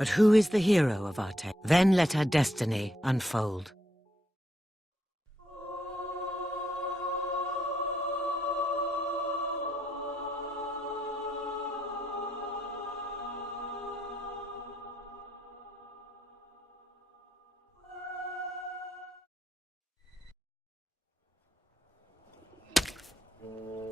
But who is the hero of our tale? Then let our destiny unfold.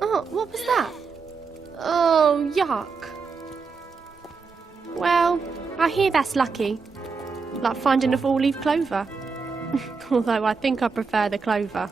Oh, what was that? Oh, yuck. Well, I hear that's lucky. Like finding a four-leaf clover. Although I think I prefer the clover.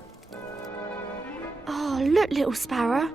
Oh, look, little sparrow.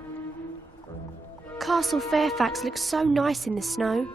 Castle Fairfax looks so nice in the snow.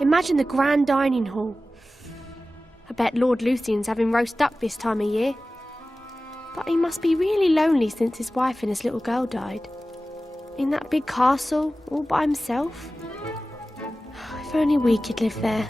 Imagine the grand dining hall. I bet Lord Lucien's having roast duck this time of year. But he must be really lonely since his wife and his little girl died. In that big castle, all by himself. If only we could live there.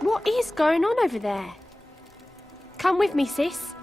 What is going on over there? Come with me, sis.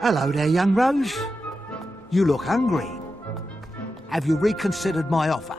Hello there, young Rose. You look hungry. Have you reconsidered my offer?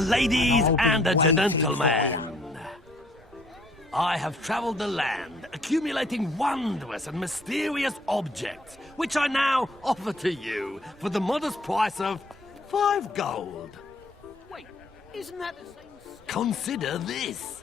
Ladies and gentlemen, I have travelled the land, accumulating wondrous and mysterious objects, which I now offer to you for the modest price of 5 gold. Wait, isn't that the same? Consider this.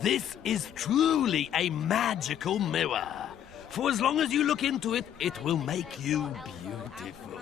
This is truly a magical mirror. For as long as you look into it, it will make you beautiful.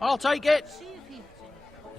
I'll take it.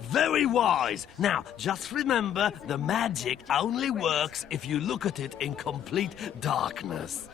Very wise. Now, just remember, the magic only works if you look at it in complete darkness.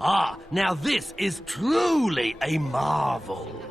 Ah, now this is truly a marvel.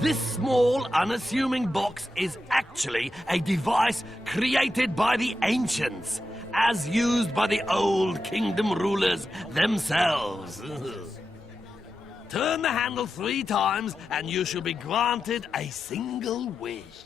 This small, unassuming box is actually a device created by the ancients, as used by the old kingdom rulers themselves. Turn the handle 3 times and you shall be granted a single wish.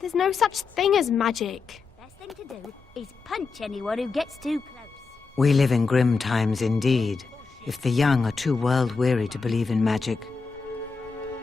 There's no such thing as magic. Best thing to do is punch anyone who gets too close. We live in grim times indeed, if the young are too world-weary to believe in magic.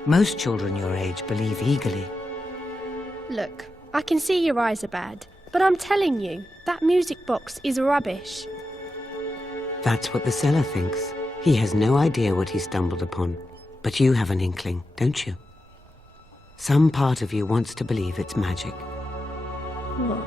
Most children your age believe eagerly. Look, I can see your eyes are bad, but I'm telling you, that music box is rubbish. That's what the seller thinks. He has no idea what he stumbled upon. But you have an inkling, don't you? Some part of you wants to believe it's magic. What?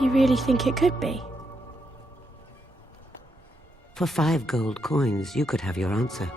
You really think it could be? For 5 gold coins, you could have your answer.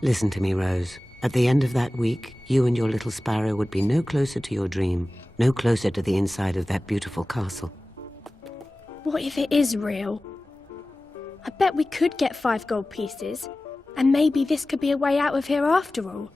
Listen to me, Rose. At the end of that week, you and your little sparrow would be no closer to your dream, no closer to the inside of that beautiful castle. What if it is real? I bet we could get 5 gold pieces, and maybe this could be a way out of here after all.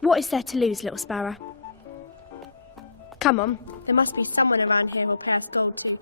What is there to lose, little sparrow? Come on, there must be someone around here who'll pay us gold to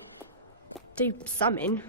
do something.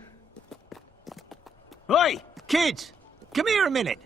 Oi, kids, come here a minute.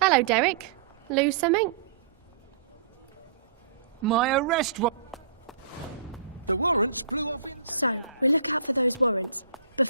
Hello, Derek. Lose something? My arrest warrant.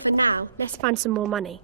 For now, let's find some more money.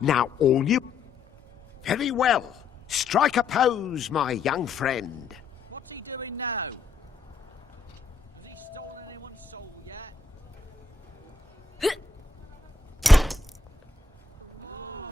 Now all you... Very well. Strike a pose, my young friend. What's he doing now? Has he stolen anyone's soul yet?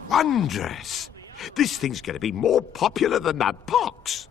Wondrous. This thing's going to be more popular than that box.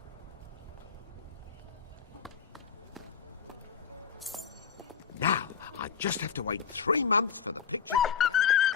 Now, I just have to wait 3 months for the...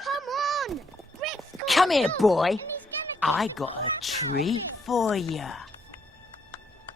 Come on! Rick's got Come here, up, boy. and he's gonna- I got a treat for you.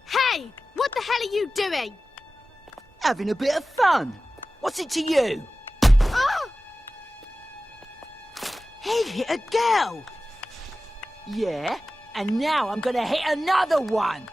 Hey! What the hell are you doing? Having a bit of fun. What's it to you? Oh! He hit a girl. Yeah, and now I'm gonna hit another one.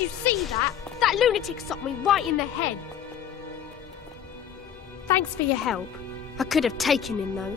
Did you see that? That lunatic socked me right in the head. Thanks for your help. I could have taken him, though.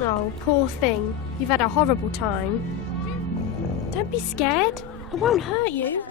Oh, poor thing. You've had a horrible time. Don't be scared. It won't hurt you.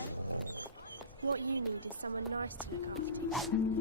What you need is someone nice to look after you.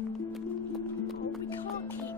Oh, we can't keep you.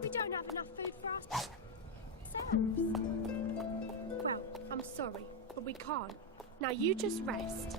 We don't have enough food for ourselves. Well, I'm sorry, but we can't. Now you just rest.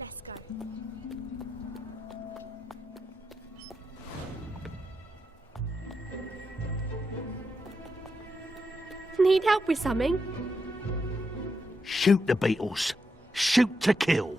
Let's go. Need help with something? Shoot the beetles. Shoot to kill.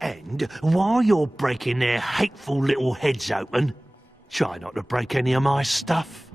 And while you're breaking their hateful little heads open, try not to break any of my stuff.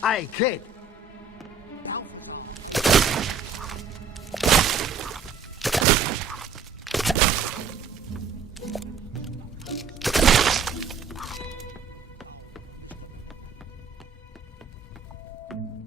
Hey, kid.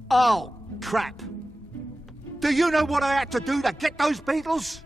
Oh, crap. Do you know what I had to do to get those beetles?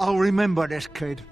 I'll remember this, kid.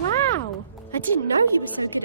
Wow, I didn't know he was so good.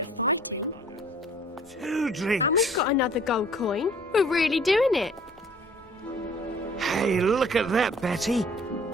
2 drinks. And we've got another gold coin. We're really doing it. Hey, look at that, Betty.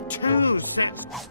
2 steps.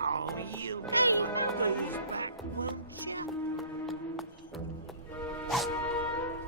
Oh, you these back, won't you?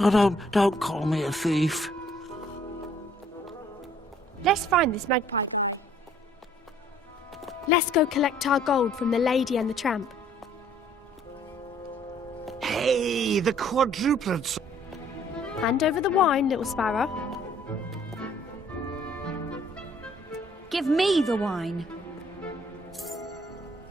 Oh, don't call me a thief. Let's find this magpie. Let's go collect our gold from the lady and the tramp. Hey, the quadruplets. Hand over the wine, little sparrow. Give me the wine.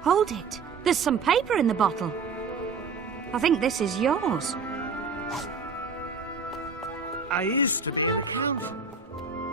Hold it. There's some paper in the bottle. I think this is yours. I used to be an accountant.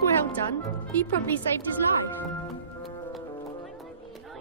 Well done. You probably saved his life.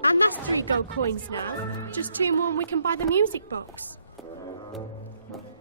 And that's 3 gold coins now. Just 2 more and we can buy the music box.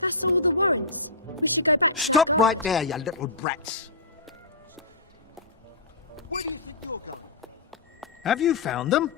That's all the one. Let's go back. Stop right there, you little brats. Where do you think you're going? Have you found them?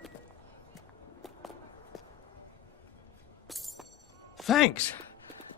Thanks.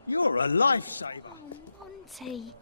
You're a lifesaver. Oh, Monty.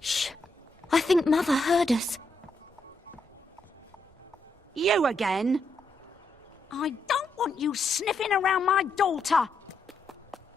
Shh. I think Mother heard us. You again? I don't want you sniffing around my daughter.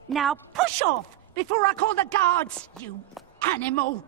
Now push off before I call the guards, you animal.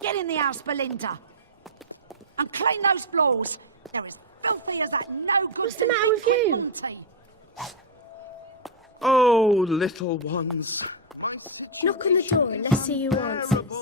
Get in the house, Belinda. And clean those floors. They're as filthy as that no good. What's the matter with you? Monty. Oh, little ones. Knock on the door and let's see who answers.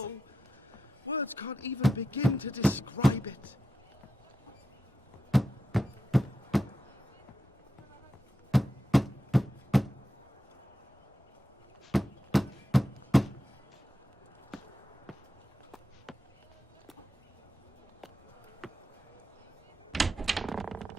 Words can't even begin to describe it.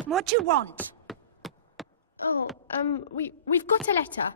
What do you want? Oh, we've got a letter.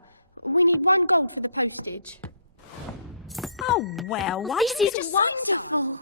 Oh, well, why This didn't you is just... wonderful.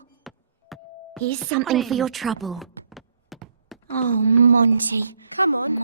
Here's something for your trouble. Oh, Monty. Come on.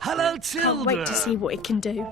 Hello, Can't children. wait to see what it can do.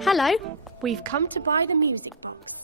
Hello. We've come to buy the music box.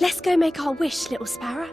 Let's go make our wish, little sparrow.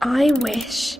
I wish.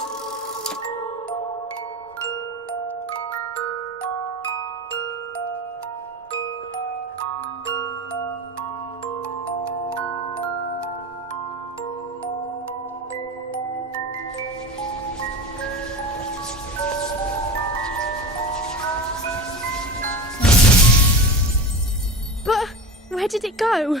Where did it go?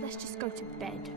Let's just go to bed.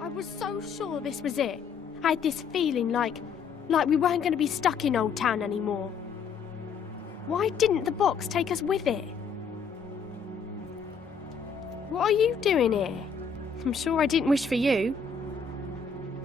I was so sure this was it. I had this feeling like we weren't going to be stuck in Old Town anymore. Why didn't the box take us with it? What are you doing here? I'm sure I didn't wish for you.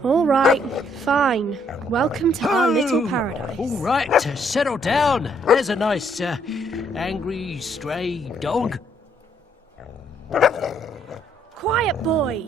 All right, fine. Welcome to our little paradise. All right, settle down. There's a nice, angry, stray dog. Quiet, boy.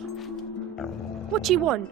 What do you want?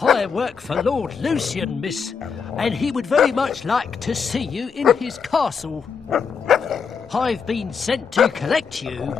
I work for Lord Lucien, miss, and he would very much like to see you in his castle. I've been sent to collect you.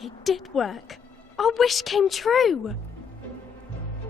It did work. Our wish came true.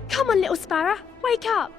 Come on, little sparrow, wake up.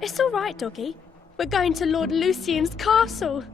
It's all right, doggy. We're going to Lord Lucien's castle.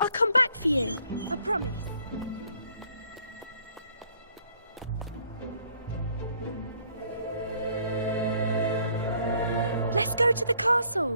I'll come back. Let's go to the castle.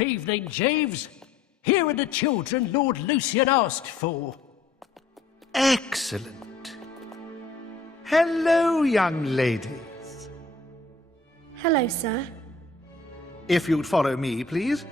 Evening, Jeeves. Here are the children Lord Lucien asked for. Excellent. Hello, young ladies. Hello, sir. If you'd follow me, please.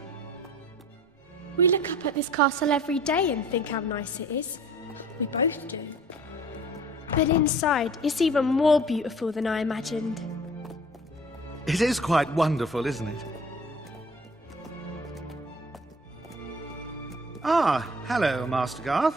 We look up at this castle every day and think how nice it is. We both do. But inside, it's even more beautiful than I imagined. It is quite wonderful, isn't it? Ah, hello, Master Garth.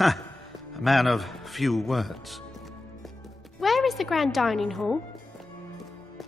Ha! A man of few words. Where is the grand dining hall?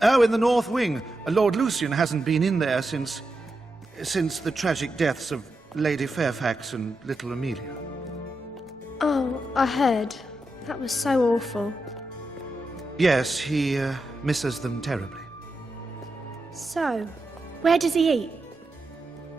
Oh, in the north wing. Lord Lucien hasn't been in there since the tragic deaths of Lady Fairfax and little Amelia. Oh, I heard. That was so awful. Yes, he misses them terribly. So, where does he eat?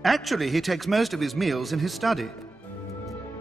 Actually, he takes most of his meals in his study.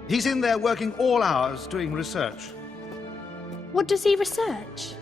He's in there working all hours doing research. What does he research?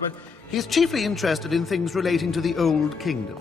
But he's chiefly interested in things relating to the Old Kingdom.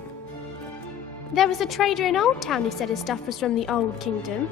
There was a trader in Old Town who said his stuff was from the Old Kingdom.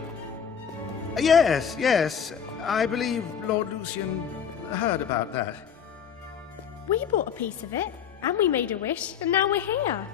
Yes, yes. I believe Lord Lucien heard about that. We bought a piece of it, and we made a wish, and now we're here.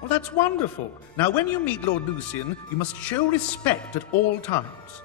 Well, that's wonderful. Now, when you meet Lord Lucien, you must show respect at all times.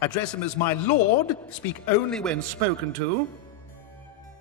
Address him as my lord, speak only when spoken to.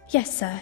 Yes, sir.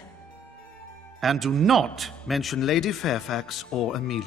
And do not mention Lady Fairfax or Amelia.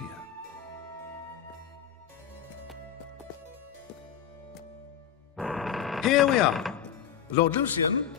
Here we are. Lord Lucien.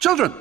Children,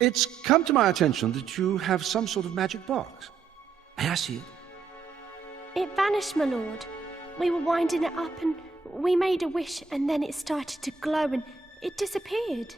it's come to my attention that you have some sort of magic box. May I see it? It vanished, my lord. We were winding it up and we made a wish and then it started to glow and it disappeared.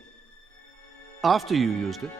After you used it?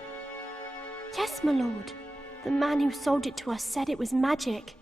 Yes, my lord. The man who sold it to us said it was magic.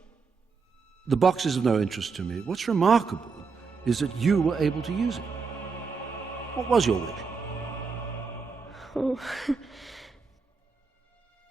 The box is of no interest to me. What's remarkable is that you were able to use it. What was your wish? Oh. Well,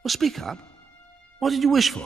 speak up. What did you wish for?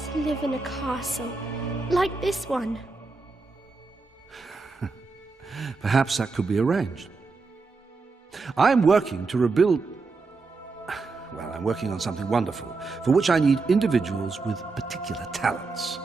To live in a castle, like this one. Perhaps that could be arranged. I'm working to rebuild... Well, I'm working on something wonderful, for which I need individuals with particular talents.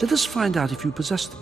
Let us find out if you possess them.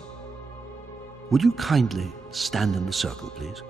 Would you kindly stand in the circle, please?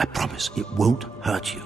I promise it won't hurt you.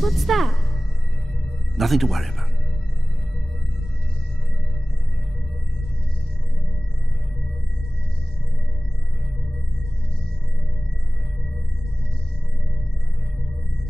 What's that? Nothing to worry about.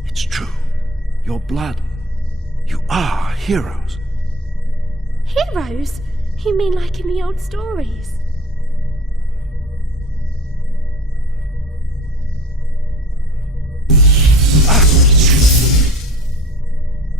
It's true. Your blood. You are heroes. Heroes? You mean like in the old stories?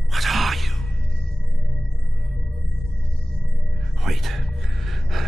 What are you? Wait.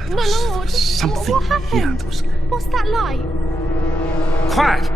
My lord! Something What happened? here. What's that light? Quiet!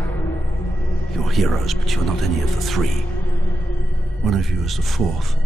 You're heroes, but you're not any of the three. One of you is the fourth.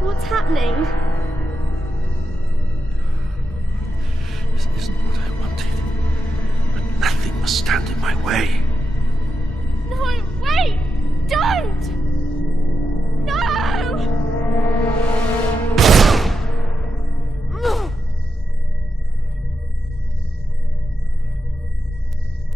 What's happening? This isn't what I wanted. But nothing must stand in my way. No, wait! Don't! No!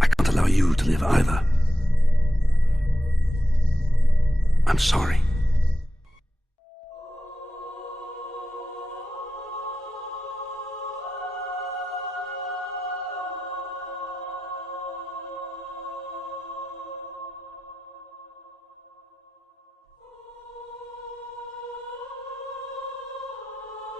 I can't allow you to live either. I'm sorry.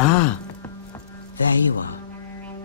Ah, there you are.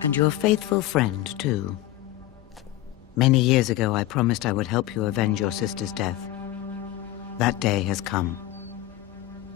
And your faithful friend, too. Many years ago, I promised I would help you avenge your sister's death. That day has come.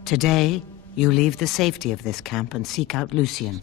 Today, you leave the safety of this camp and seek out Lucien.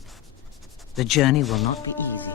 The journey will not be easy.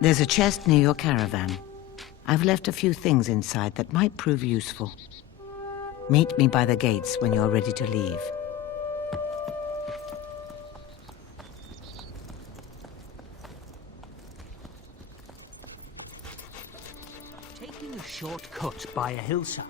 There's a chest near your caravan. I've left a few things inside that might prove useful. Meet me by the gates when you're ready to leave. Taking a shortcut by a hillside.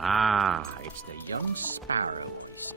Ah, it's the young sparrows.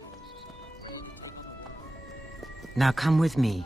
Now come with me.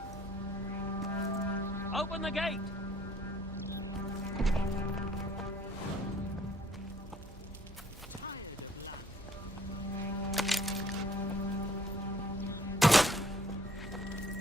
Open the gate!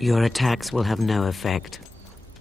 Your attacks will have no effect.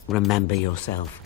Remember yourself.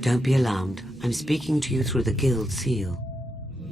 Don't be alarmed. I'm speaking to you through the guild seal.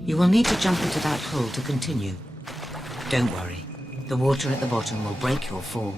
You will need to jump into that hole to continue. Don't worry. The water at the bottom will break your fall.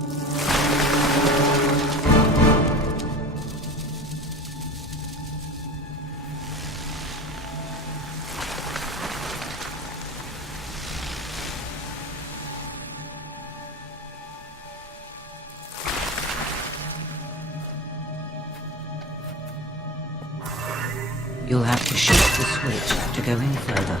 You'll have to shift the switch to go any further.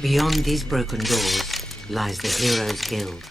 Beyond these broken doors lies the Heroes Guild.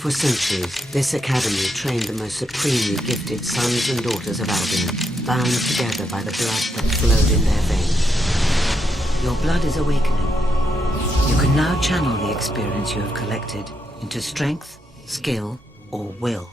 For centuries, this academy trained the most supremely gifted sons and daughters of Albion, bound together by the blood that flowed in their veins. Your blood is awakening. You can now channel the experience you have collected into strength, skill, or will.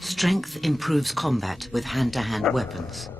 Strength improves combat with hand-to-hand weapons.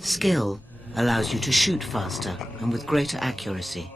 Skill allows you to shoot faster and with greater accuracy.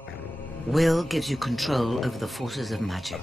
Will gives you control over the forces of magic.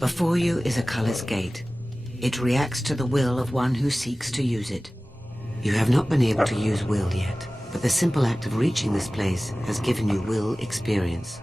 Before you is a colorless gate. It reacts to the will of one who seeks to use it. You have not been able to use will yet, but the simple act of reaching this place has given you will experience.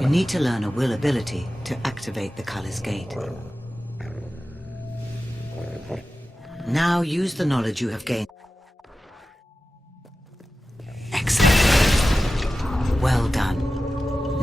You need to learn a will ability to activate the colorless gate. Now use the knowledge you have gained. Excellent. Well done.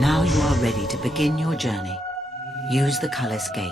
Now you are ready to begin your journey. Use the colorless gate.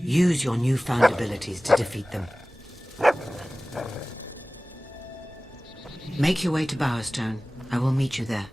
Use your newfound abilities to defeat them. Make your way to Bowerstone. I will meet you there.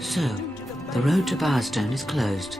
So, the road to Bowerstone is closed.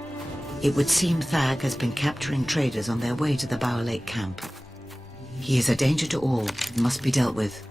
It would seem Thag has been capturing traders on their way to the Bower Lake camp. He is a danger to all and must be dealt with.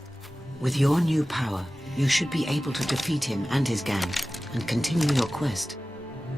With your new power, you should be able to defeat him and his gang and continue your quest.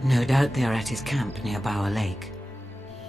No doubt they are at his camp near Bower Lake.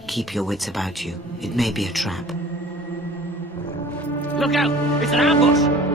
Keep your wits about you. It may be a trap. Look out! It's an ambush!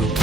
room.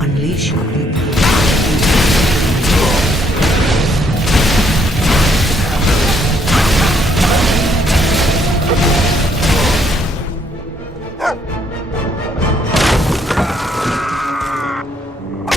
Unleash your new power.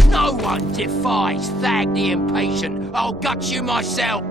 No one defies Thag the Impatient. I'll gut you myself.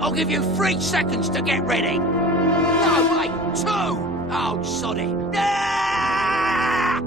I'll give you 3 seconds to get ready. No, wait, 2! Oh, sod it. Ah!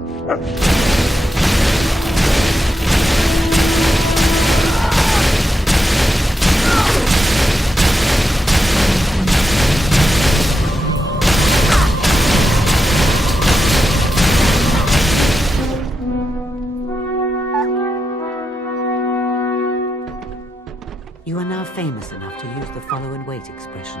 You are now famous enough to use the follow and wait expression.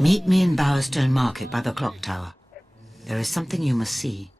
Meet me in Bowerstone Market by the clock tower. There is something you must see.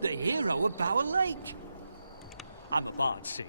The hero of Bower Lake. I'm Artsy,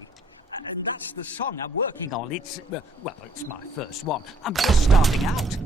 and that's the song I'm working on. It's, well, it's my first one. I'm just starting out.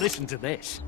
Listen to this.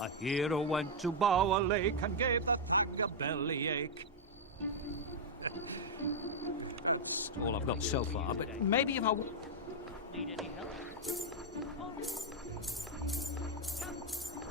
A hero went to Bower Lake and gave the thing a bellyache. That's all I've got so far, but maybe if I need any help.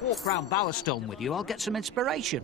Walk round Bowerstone with you, I'll get some inspiration.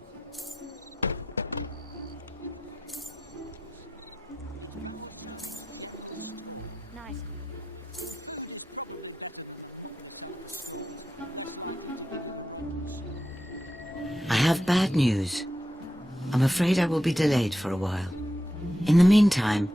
Nice. I have bad news. I'm afraid I will be delayed for a while. In the meantime,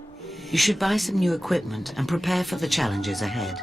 you should buy some new equipment and prepare for the challenges ahead.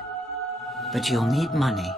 But you'll need money.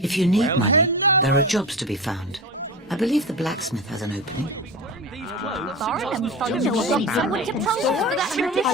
If you need money, there are jobs to be found. I believe the blacksmith has an opening.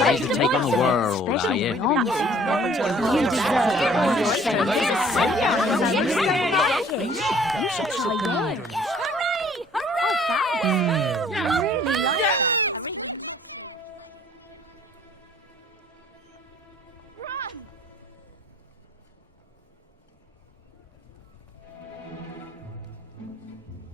Ready to take on the world, are you?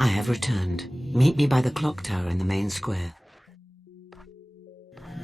I have returned. Meet me by the clock tower in the main square.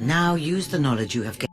Now use the knowledge you have gained.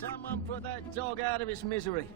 Someone put that dog out of his misery.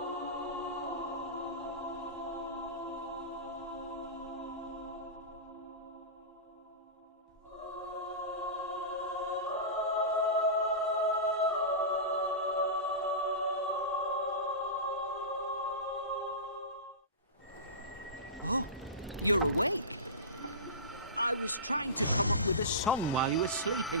the song while you were sleeping.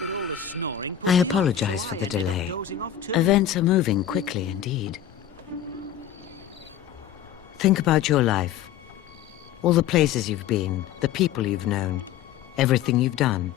But all the snoring... I apologize for the delay. Events are moving quickly indeed. Think about your life. All the places you've been, the people you've known, everything you've done.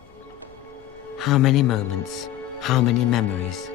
How many moments, how many memories.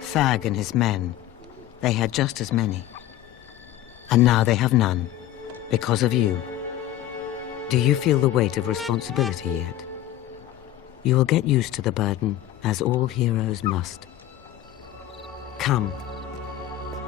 Thag and his men, they had just as many. And now they have none, because of you. Do you feel the weight of responsibility yet? You will get used to the burden, as all heroes must. Come.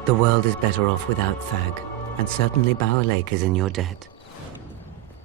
The world is better off without Thag, and certainly Bower Lake is in your debt.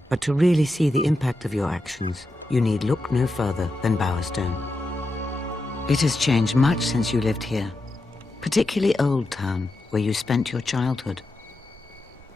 But to really see the impact of your actions, you need look no further than Bowerstone. It has changed much since you lived here, particularly Old Town, where you spent your childhood.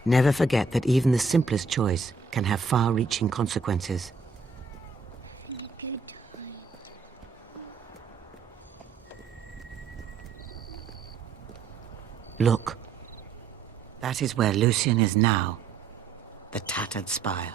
Never forget that even the simplest choice can have far-reaching consequences. Look. That is where Lucien is now. The tattered spire.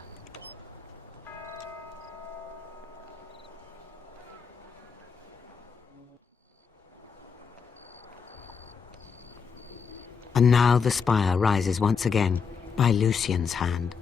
And now the spire rises once again, by Lucien's hand.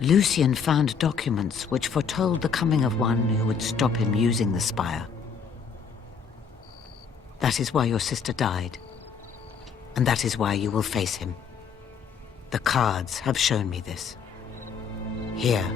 Lucien found documents which foretold the coming of one who would stop him using the spire. That is why your sister died. And that is why you will face him. The cards have shown me this. Here.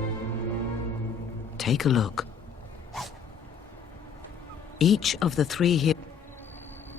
Take a look. Each of the three here...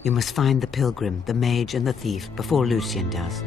You must find the pilgrim, the mage, and the thief before Lucien does.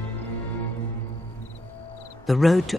The road to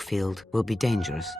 Oakfield will be dangerous.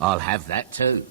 I'll have that too.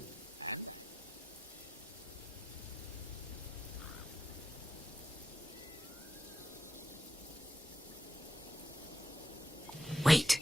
Wait!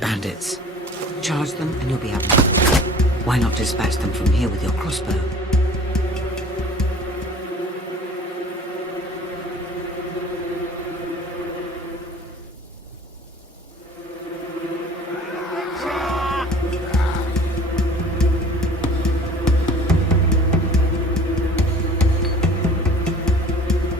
Bandits. Charge them and you'll be out. Why not dispatch them from here with your crossbow?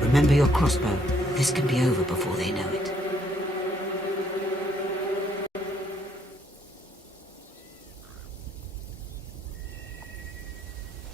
Remember your crossbow. This can be over before they know it.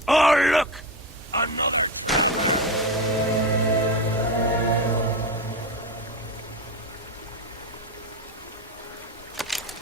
Oh, look! Another...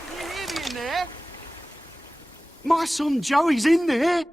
Can you hear me in there? My son Joey's in there.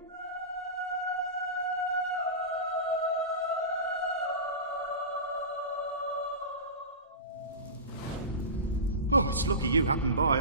Oh, it's lucky you happened by.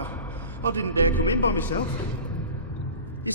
I didn't dare come in by myself. I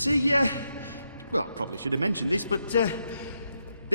probably should have mentioned this, but there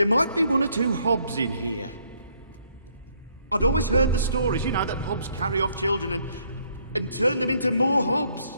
might be one or two hobs in here. I don't want to heard the stories, you know, that hobs carry off children and turn them into more hobs.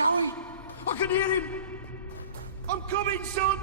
Joey! I can hear him! I'm coming, son!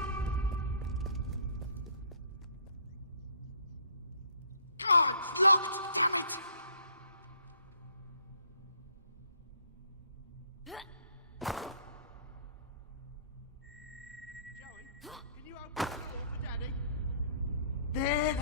There,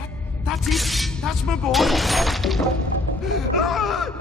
that's it. That's my boy. Ah!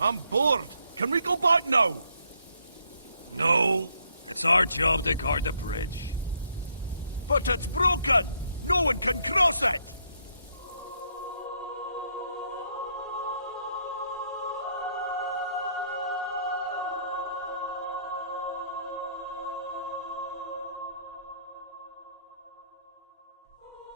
I'm bored. Can we go back now? No. Start you off to guard the bridge. But it's broken. Go and control it.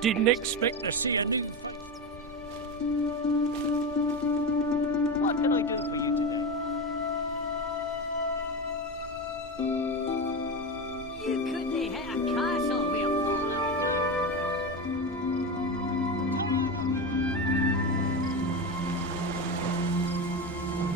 Didn't expect to see a new... What can I do for you today? You couldn't hit a castle with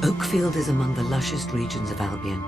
a Oakfield is among the lushest regions of Albion.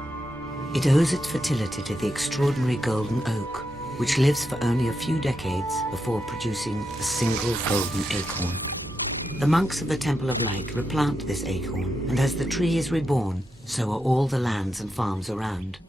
It owes its fertility to the extraordinary golden oak, which lives for only a few decades before producing a single golden acorn. The monks of the Temple of Light replant this acorn, and as the tree is reborn, so are all the lands and farms around.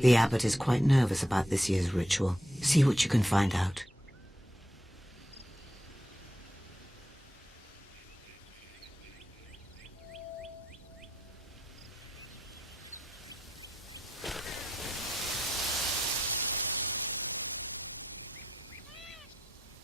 The abbot is quite nervous about this year's ritual. See what you can find out.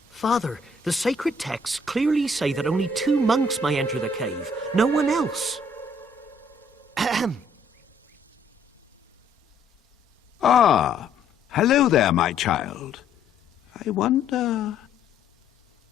Father, the sacred texts clearly say that only 2 monks may enter the cave, no one else. Ahem. Ah, hello there, my child. I wonder...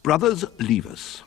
Brothers, leave us.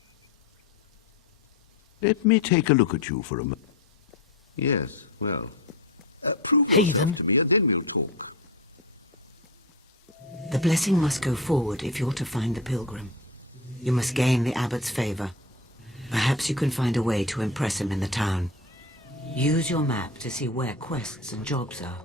Let me take a look at you for a moment. Yes, well... prove Heathen. to me and then we'll talk. The blessing must go forward if you're to find the pilgrim. You must gain the abbot's favor. Perhaps you can find a way to impress him in the town. Use your map to see where quests and jobs are.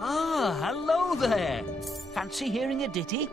Ah, hello there. Fancy hearing a ditty?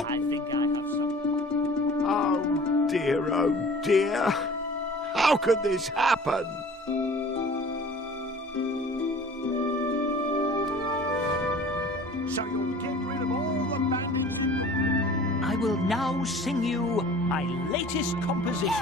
I think I have something. Oh dear. How could this happen? So you'll get rid of all the bandits? I will now sing you my latest composition.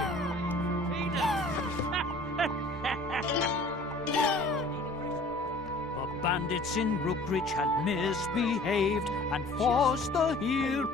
The bandits in Brookridge had misbehaved and forced the heel.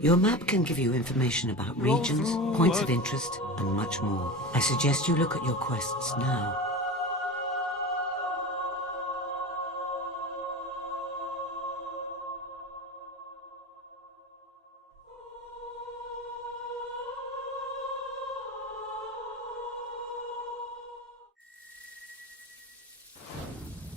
Your map can give you information about regions, points of interest, and much more. I suggest you look at your quests now.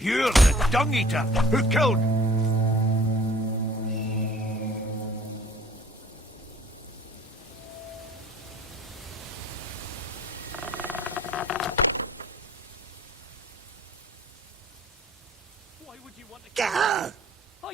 You're the dung eater who killed...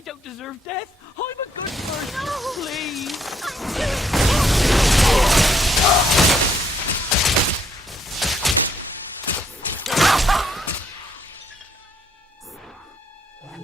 don't deserve death. I'm a good person. No. Please.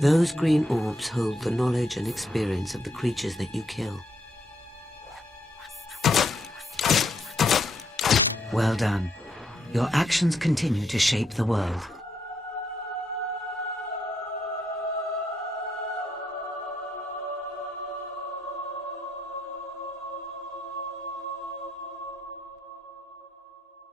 Those green orbs hold the knowledge and experience of the creatures that you kill. Well done. Your actions continue to shape the world.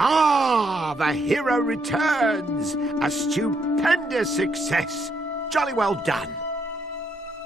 Ah, the hero returns! A stupendous success! Jolly well done.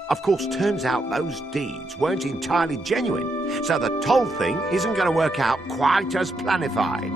Of course, turns out those deeds weren't entirely genuine, so the toll thing isn't going to work out quite as planified.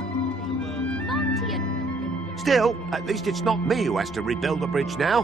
Still, at least it's not me who has to rebuild the bridge now.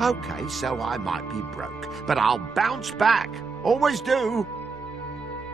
Okay, so I might be broke, but I'll bounce back. Always do.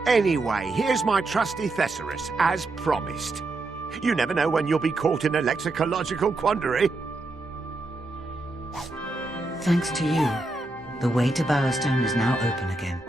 Anyway, here's my trusty thesaurus, as promised. You never know when you'll be caught in a lexicological quandary. Thanks to you, the way to Bowerstone is now open again.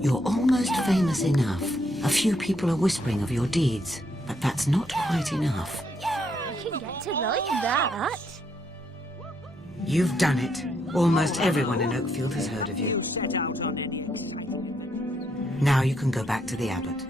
You're almost famous enough. A few people are whispering of your deeds, but that's not quite enough. I can get to like that. You've done it. Almost everyone in Oakfield has heard of you. Set out on any exciting adventure. Now you can go back to the Abbot.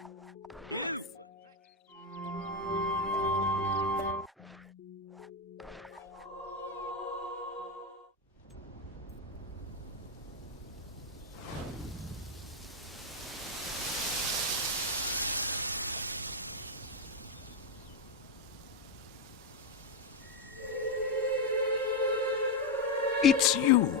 It's you.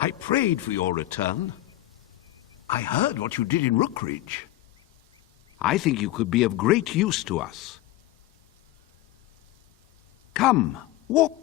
I prayed for your return. I heard what you did in Rookridge. I think you could be of great use to us. Come, walk.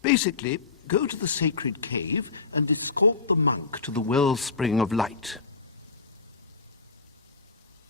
Basically, go to the sacred cave and escort the monk to the wellspring of light.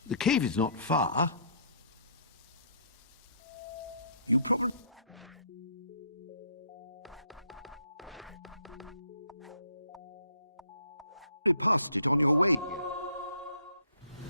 The cave is not far.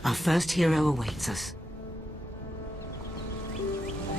Our first hero awaits us.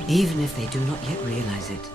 Even if they do not yet realize it.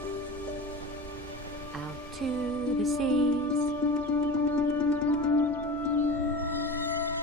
Out to the seas.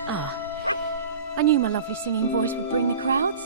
Ah, I knew my lovely singing voice would bring the crowds.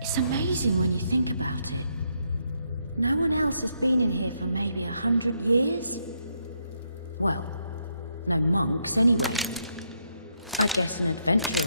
It's amazing when you think about it. No one else has been in here for maybe 100 years. Well, no monks anyway. I guess an adventure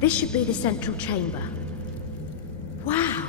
This should be the central chamber. Wow!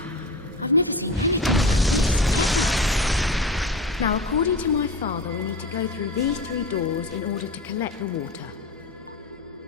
I've never seen it. Now, according to my father, we need to go through these 3 doors in order to collect the water.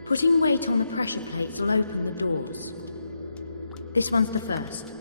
Putting weight on the pressure plates will open the doors. This one's the first.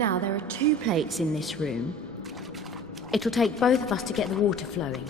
Now, there are 2 plates in this room. It'll take both of us to get the water flowing.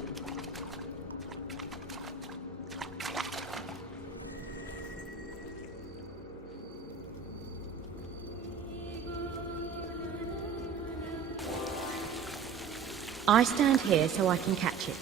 I stand here so I can catch it.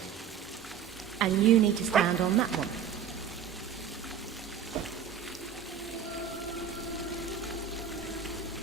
And you need to stand on that one.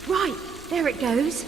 Right, there it goes.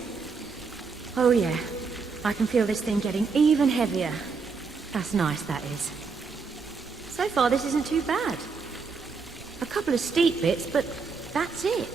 Oh yeah, I can feel this thing getting even heavier. That's nice, that is. So far, this isn't too bad. A couple of steep bits, but that's it.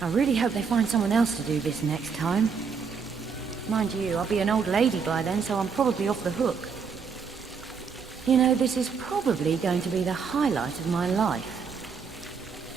I really hope they find someone else to do this next time. Mind you, I'll be an old lady by then, so I'm probably off the hook. You know, this is probably going to be the highlight of my life.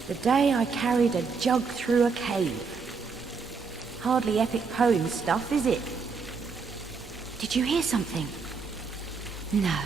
The day I carried a jug through a cave. Hardly epic poem stuff, is it? Did you hear something? No.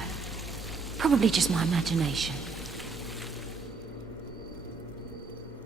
Probably just my imagination.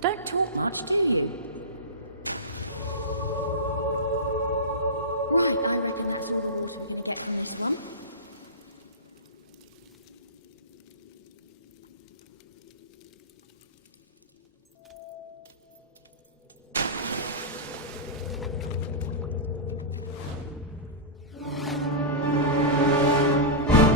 Don't talk much, do you?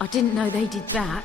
I didn't know they did that.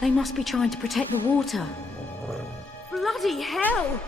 They must be trying to protect the water. Bloody hell!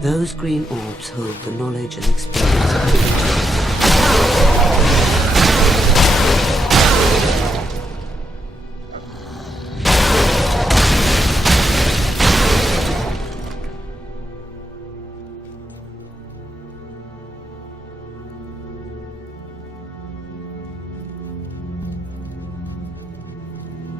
Those green orbs hold the knowledge and experience of the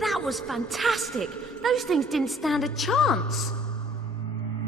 That was fantastic! Those things didn't stand a chance!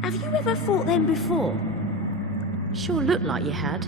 Have you ever fought them before? Sure looked like you had.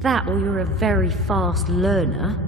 That or you're a very fast learner.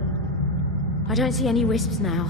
I don't see any wisps now.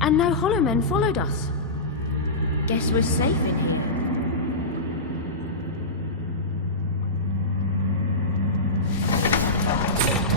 And no hollow men followed us. Guess we're safe in here.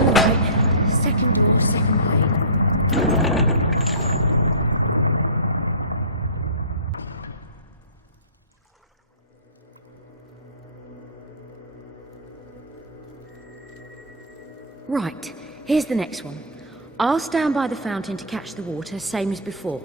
Alright, second door, second plate. Right, here's the next one. I'll stand by the fountain to catch the water, same as before.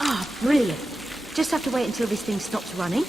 Ah, brilliant. Just have to wait until this thing stops running.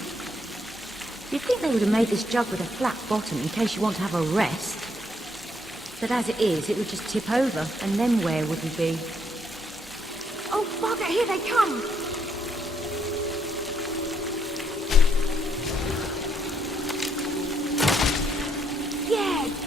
You'd think they would have made this jug with a flat bottom in case you want to have a rest. But as it is, it would just tip over, and then where would we be? Oh, bugger, here they come!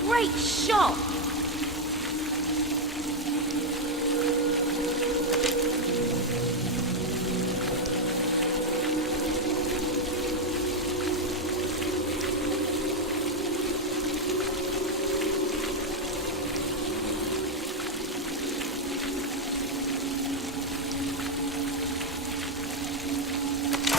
Great shot!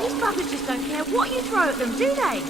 These buggers just don't care what you throw at them, do they?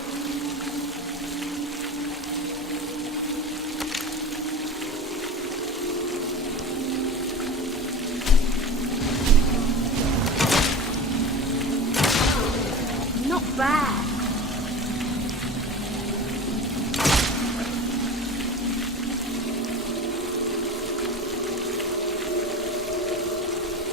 Bad.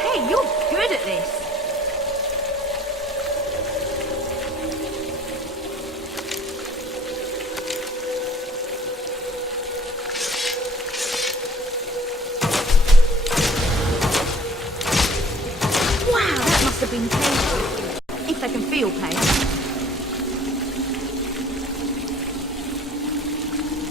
Hey, you're good at this.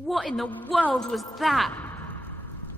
What in the world was that?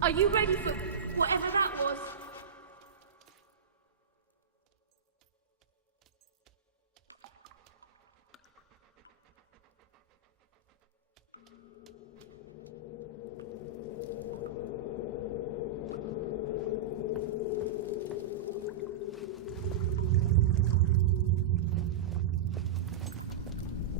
Are you ready for whatever that was?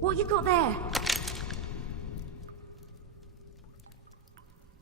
What you got there?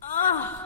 Ugh,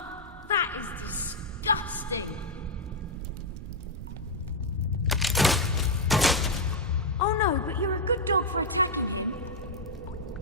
that is disgusting. Oh no, but you're a good dog for attacking me.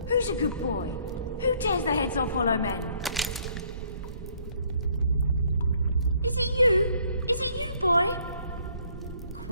Who's a good boy? Who tears the heads off hollow men? Is it you? Is it you, boy?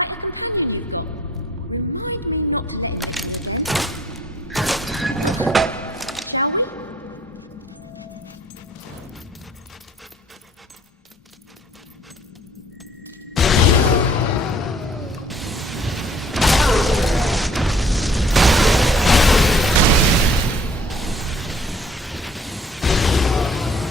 I can see you, boy. You might be not dead.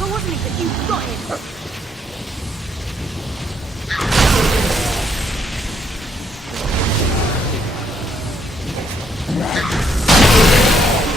Wasn't it that you got him?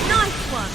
Nice one!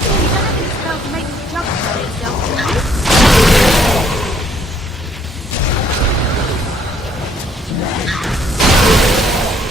You don't have any spell to make this jump for itself, do you?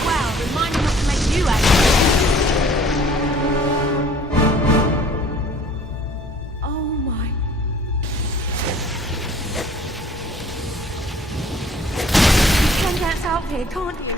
Wow, remind me not to make you angry. Out here, can't you?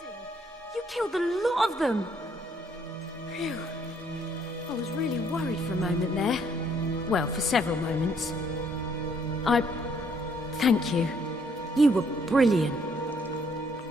Amazing! You killed a lot of them! Phew. I was really worried for a moment there. Well, for several moments. Thank you. You were brilliant.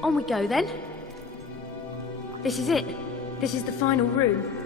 On we go, then. This is it. This is the final room.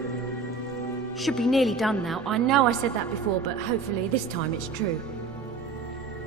Should be nearly done now. I know I said that before, but hopefully this time it's true.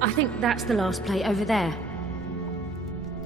I think that's the last plate over there.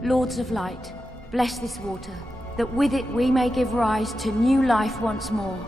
Lords of Light, bless this water, that with it we may give rise to new life once more.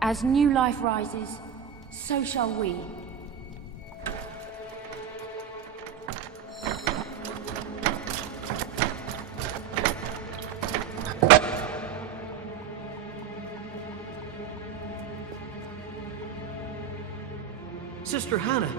As new life rises, so shall we. Sister Hannah.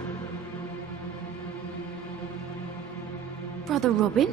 Brother Robin?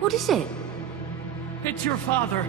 What is it? It's your father.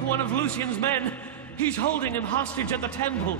One of Lucien's men. He's holding him hostage at the temple.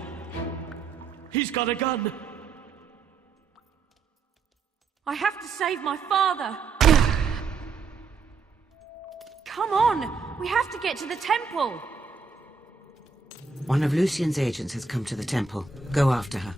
He's got a gun. I have to save my father. Come on! We have to get to the temple! One of Lucien's agents has come to the temple. Go after her.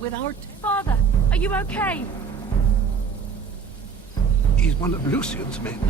With our father, are you okay? he's one of Lucien's men.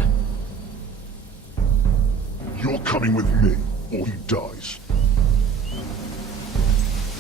You're coming with me, or he dies.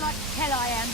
Like hell I am.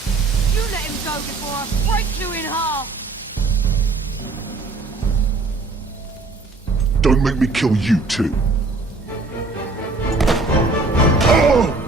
You let him go before I break you in half. Don't make me kill you too. Oh!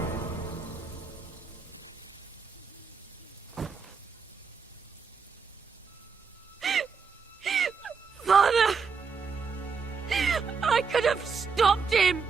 Father! I could have stopped him!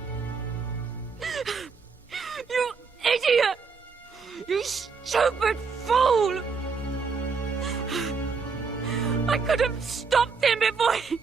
You idiot! You stupid fool! I could have stopped him before he...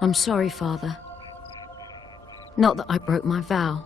I'm sorry, Father. Not that I broke my vow.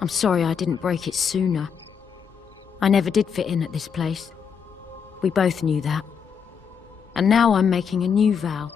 I'm sorry I didn't break it sooner. I never did fit in at this place. We both knew that. And now I'm making a new vow.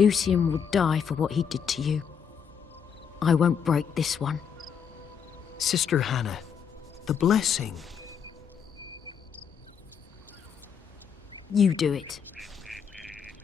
Lucien will die for what he did to you. I won't break this one. Sister Hannah, the blessing. You do it.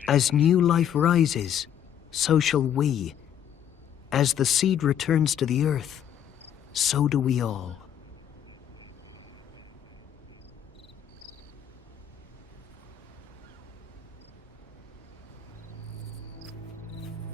As new life rises, so shall we. As the seed returns to the earth, so do we all.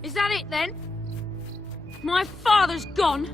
Is that it then? My father's gone.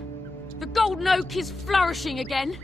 The golden oak is flourishing again.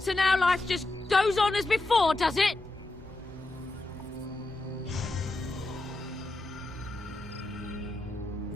So now life just goes on as before, does it?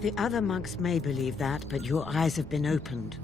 The other monks may believe that, but your eyes have been opened.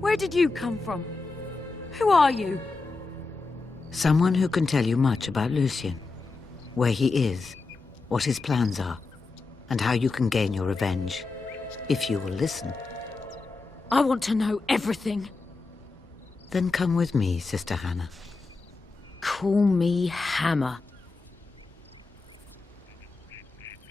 Where did you come from? Who are you? Someone who can tell you much about Lucien. Where he is, what his plans are, and how you can gain your revenge. If you will listen. I want to know everything. Then come with me, Sister Hannah. Call me Hammer.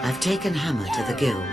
I've taken Hammer to the guild.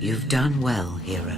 You've done well, hero.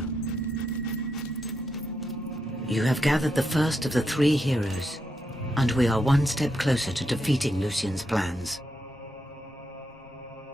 You have gathered the first of the 3 heroes, and we are one step closer to defeating Lucien's plans.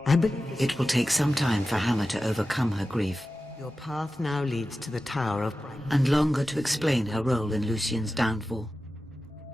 I believe it will take some time for Hammer to overcome her grief. Your path now leads to the Tower of... and longer to explain her role in Lucien's downfall.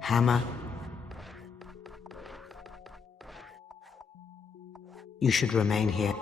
Hammer. You should remain here.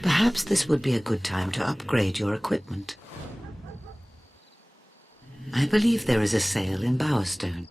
Perhaps this would be a good time to upgrade your equipment. I believe there is a sale in Bowerstone.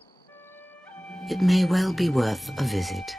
It may well be worth a visit.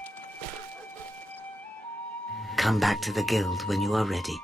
Come back to the guild when you are ready.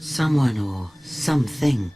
Someone or something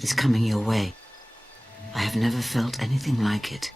is coming your way. I have never felt anything like it.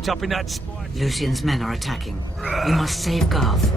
locked up in that spire. Lucien's men are attacking. You must save Garth.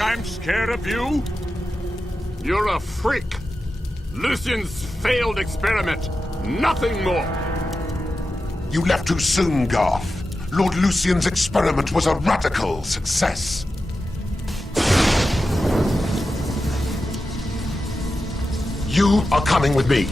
I'm scared of you? You're a freak. Lucien's failed experiment. Nothing more. You left too soon, Garth. Lord Lucien's experiment was a radical success. You are coming with me.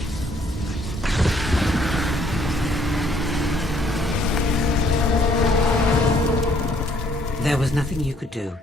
There was nothing you could do.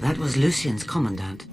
That was Lucien's commandant.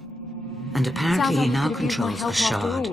And apparently he now controls a shard.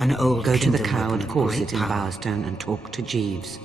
An old Go to the kingdom coward weapon of corset great in power. Bowerstone and talk to Jeeves.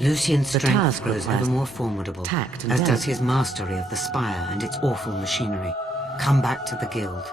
Lucien's The strength task grows requires ever more formidable, tact and as depth. does his mastery of the spire and its awful machinery. Come back to the guild.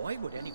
Why would anyone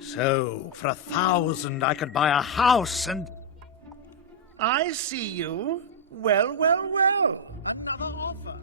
So, for 1,000 I could buy a house and... I see you. Well, well, well. Another offer.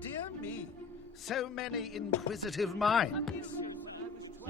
Dear me. So many inquisitive minds.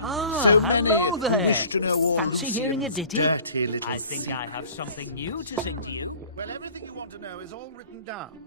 Ah, So hello many there. wish to know all Fancy hearing a Lucien's ditty? dirty little I think I have something new to sing to you. Well, everything you want to know is all written down.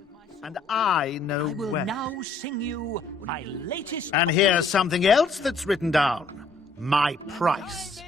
And I know I will well. now sing you my latest... And here's something else that's written down. My price.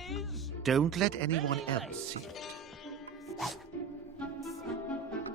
Don't let anyone else see it.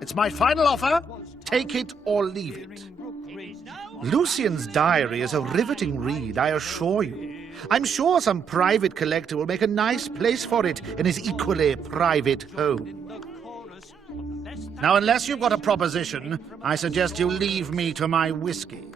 It's my final offer. Take it or leave it. Lucien's diary is a riveting read, I assure you. I'm sure some private collector will make a nice place for it in his equally private home. Now, unless you've got a proposition, I suggest you leave me to my whiskey.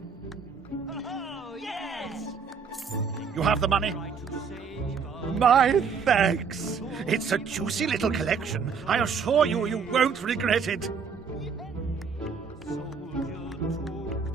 You have the money? My thanks. It's a juicy little collection. I assure you, you won't regret it.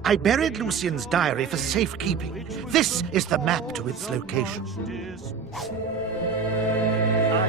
I buried Lucien's diary for safekeeping. This is the map to its location. I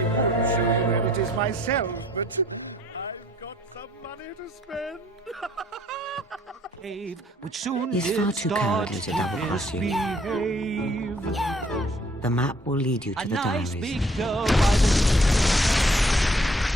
won't show you where it is myself, but I've got some money to spend. Which soon He's far did too start cowardly to to double-cross you. misbehave. The map will lead you to A the nice diaries. big girl by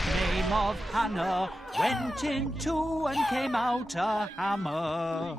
the name of Hannah went into and came out a hammer.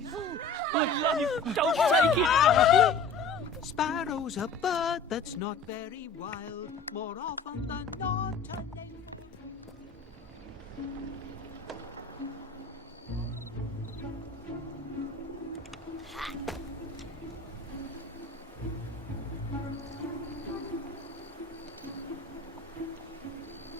My life, don't take it! Sparrow's a bird that's not very wild, more often than not a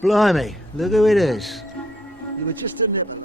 Blimey, look who it is. You were just a little...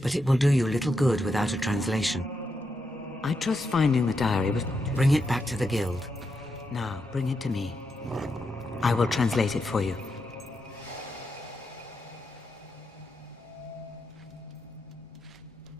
but it will do you little good without a translation. I trust finding the diary was... Bring it back to the guild. Now, bring it to me. I will translate it for you.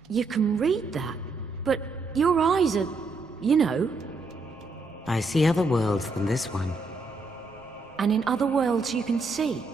You can read that, but your eyes are, you know. I see other worlds than this one. And in other worlds you can see.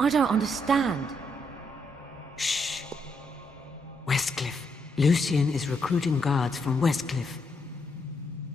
I don't understand. Shh. Westcliff. Lucien is recruiting guards from Westcliff.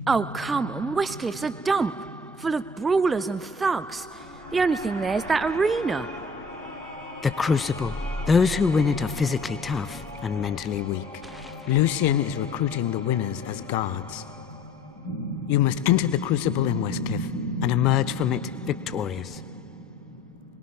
Oh, come on. Westcliff's a dump, full of brawlers and thugs. The only thing there's that arena. The crucible. Those who win it are physically tough and mentally weak. Lucien is recruiting the winners as guards. You must enter the crucible in Westcliff and emerge from it victorious.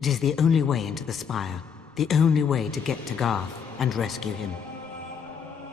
It is the only way into the spire, the only way to get to Garth and rescue him.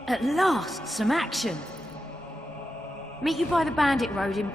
At last, some action. Meet you by the Bandit Road in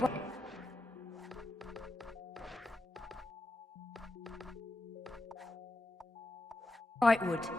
Brightwood.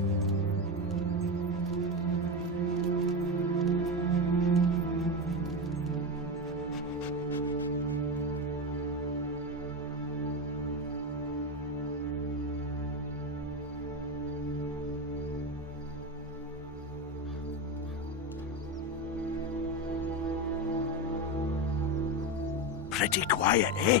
Pretty quiet, eh?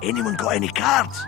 Anyone got any cards?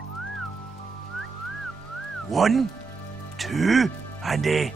1, 2, and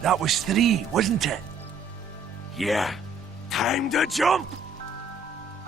that was 3, wasn't it? Yeah. Time to jump!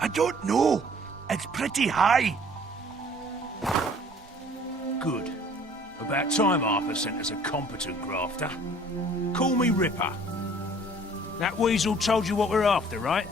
I don't know. It's pretty high. Good. About time Arthur sent us a competent grafter. Call me Ripper. That weasel told you what we're after, right?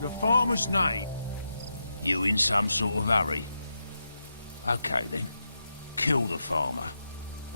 The farmer's name? You in some sort of hurry? Okay then. Kill the farmer.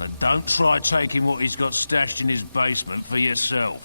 And don't try taking what he's got stashed in his basement for yourself.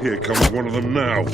Here comes one of them now.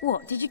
What, did you...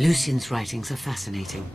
Lucien's writings are fascinating.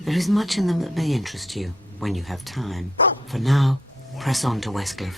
There is much in them that may interest you when you have time. For now, press on to Westcliff.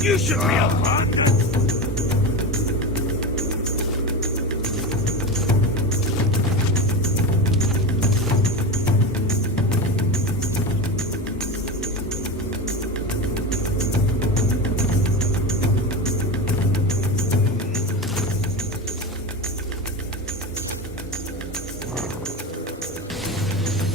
You should be a partner.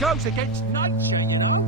Goes against nature, you know.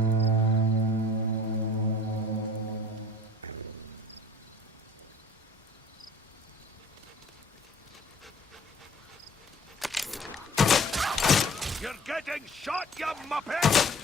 You're getting shot, you muppet!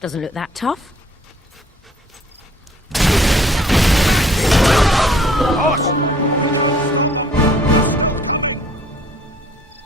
Doesn't look that tough.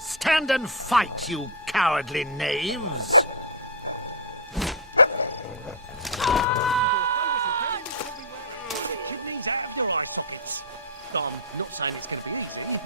Stand and fight, you cowardly knaves! Kidneys out of your eye pockets. I'm not saying it's going to be easy.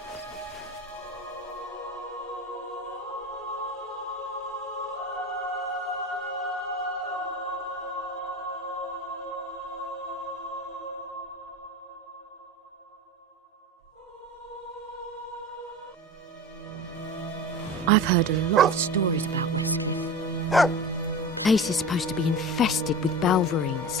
I've heard a lot of stories about them. The place is supposed to be infested with Balverines.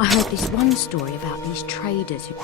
I heard this one story about these traders who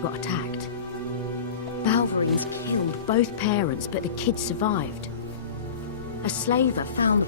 got attacked. Balverines killed both parents, but the kids survived. A slaver found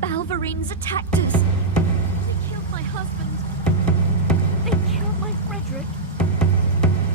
Balverines attacked us. They killed my husband. They killed my Frederick.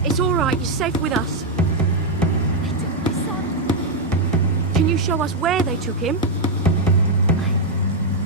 It's all right, you're safe with us. They took my son. Can you show us where they took him?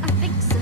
I think so.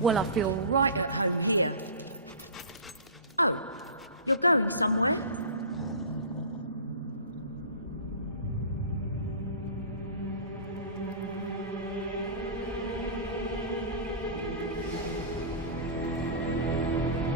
Well, I feel right at home here. Oh, you're going somewhere.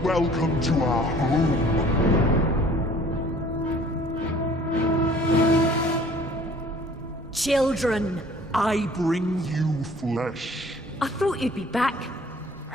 Welcome to our home. Children! I bring you flesh. I thought you'd be back.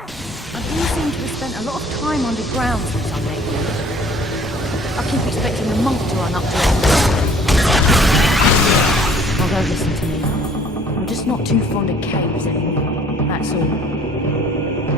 I do seem to have spent a lot of time underground since I met you. I keep expecting the monk to run up to it. Now don't listen to me. I'm just not too fond of caves anymore, that's all.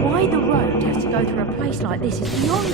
Why the road has to go through a place like this is beyond me.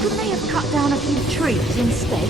Couldn't they have cut down a few trees instead?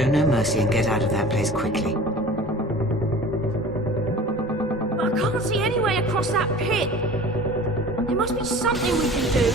Show no mercy and get out of that place quickly. I can't see any way across that pit. There must be something we can do.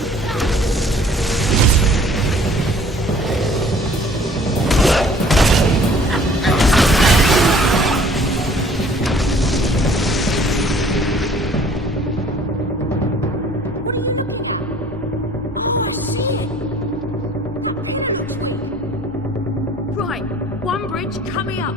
Right, one bridge coming up.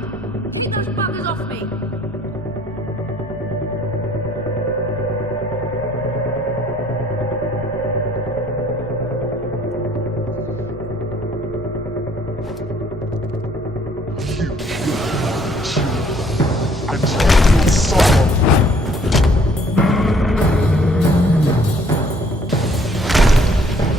Get those buggers off me.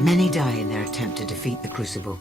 Many die in their attempt to defeat the crucible.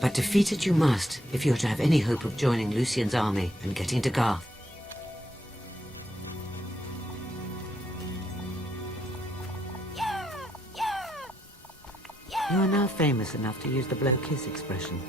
But defeat it you must if you're to have any hope of joining Lucien's army and getting to Garth. You are now famous enough to use the blow kiss expression.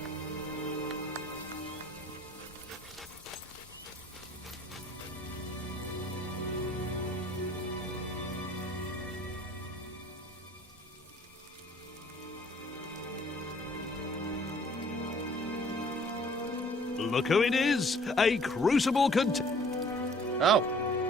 Look who it is! A crucible Oh,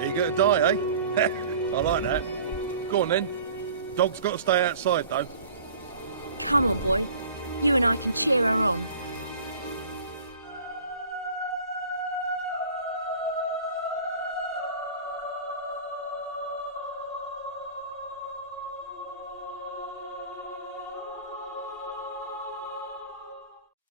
you gonna die, eh? I like that. Go on then. Dog's got to stay outside, though.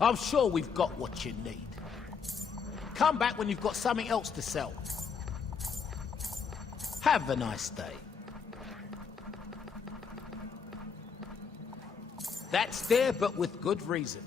I'm sure we've got what you need. Come back when you've got something else to sell. Have a nice day. That's there, but with good reason.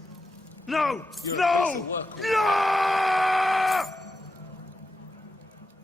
No! You're a No! piece of work. No!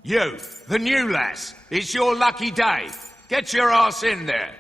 You, the new lass, it's your lucky day. Get your ass in there.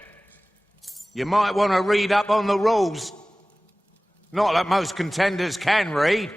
You might want to read up on the rules. Not that most contenders can read.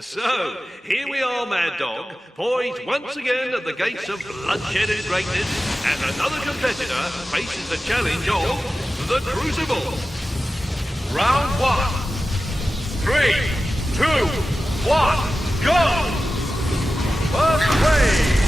So, here we are, Mad Dog, poised once again at the gates of bloodshed and greatness, as another competitor faces the challenge of the Crucible. Round 1. 3, 2, 1, go! First wave!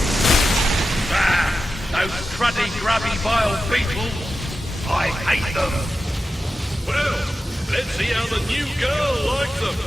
Those cruddy, grubby, vile beetles! I hate them! Well, let's see how the new girl likes them!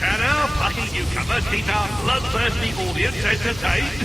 Can our plucky newcomer keep our bloodthirsty audience entertained?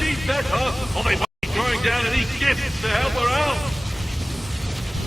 She's better, or they won't be throwing down any gifts to help her out.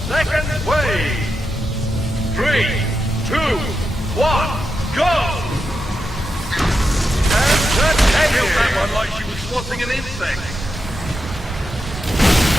Second wave. 3, 2, 1, go! Killed that one like she was swatting an insect.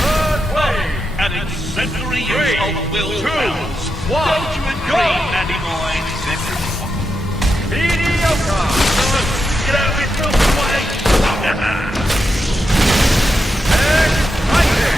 Third wave. An exemplary use of will powers. Don't you agree, Nanny boy? Mediocre! Get out of this filthy way!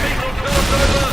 People cross over!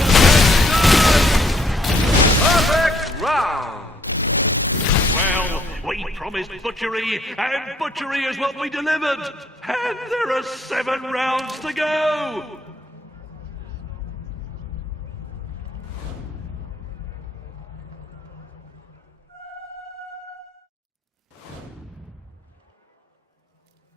Perfect round! Well, we promised butchery, and butchery is what we delivered! And there are 7 rounds to go!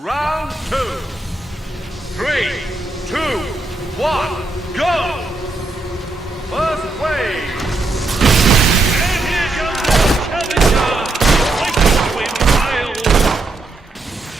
Round 2! 3, 2, 1, go! First wave! And here comes the challenger! Waiting to fail!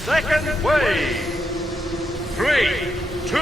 Second wave! 3, 2,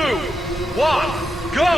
1, go!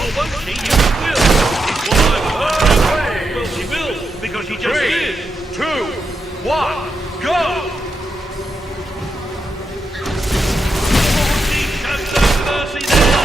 Oh, won't she? You will! Well, she will, because she just did! 3, 2, 1, go! Mercy there!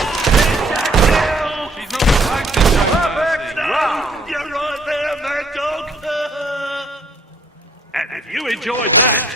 She's not practicing perfect! No, you're right there, Mad Dog! And if you enjoyed that,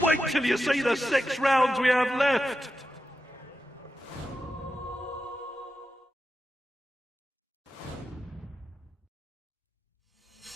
wait till you see the 6 rounds we have left!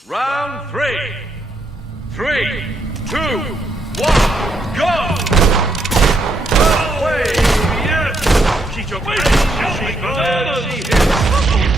Round 3! 3, 2, 1, go! Away! Yes! She took me! She's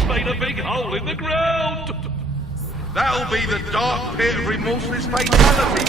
made a big hole in the ground! That'll be the dark pit of remorseless fatality!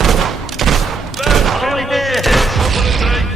That's all there!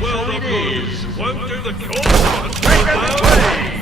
World of goods! Won't do the cause! Take it away!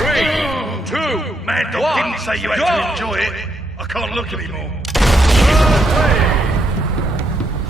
3, 2, Mad Dog didn't say you had to enjoy it. I can't look anymore.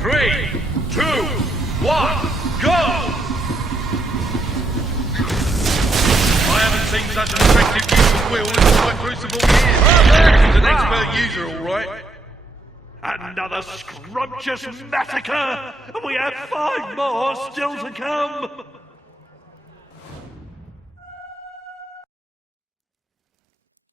3, 2, 1, go! I haven't seen such an effective use of will in my crucible years. He's an expert user, all right. Another scrumptious massacre, and we have 5 more still to come.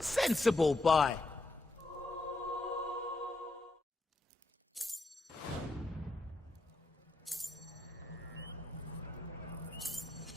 Sensible boy.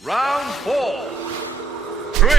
Round 4. 3, 2,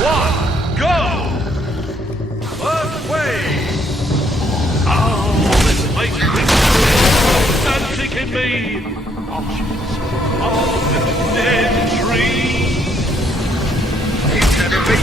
1, go! First wave. Oh, this makes me romantic in me. Ashes of the dead tree. It's gonna be.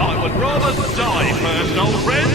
I would rather die first, old friend.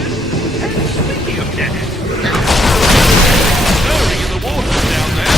And speaking of death, stirring in the water down there.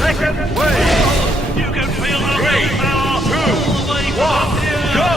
Second wave. You can feel the willpower. 3, 2, 1, go!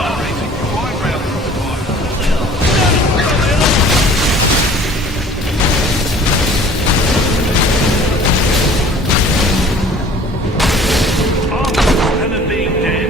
Never being dead,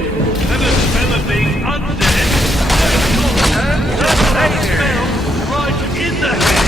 never being undead, and that smell right in the head.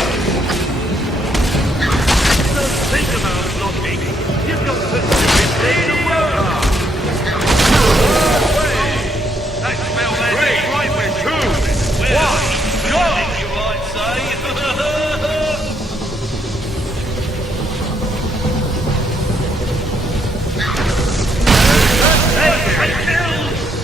Don't think about knocking. You've got to see the world. That smell there is right with 2, 1, go! You might say.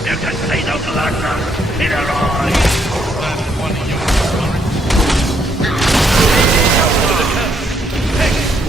You can see the blood in her eyes!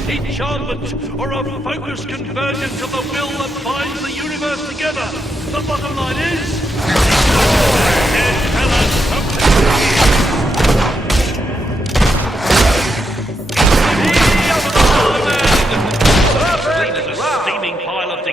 Enchantment, or a focused convergence of the will that binds the universe together. The bottom line is... tell us something.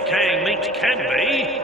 decaying meat can be.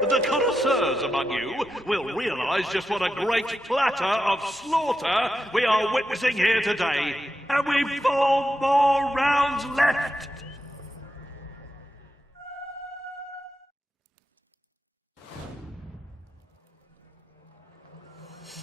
The connoisseurs among you will realise just what a great platter of slaughter we are witnessing here today. And we've 4 more rounds left.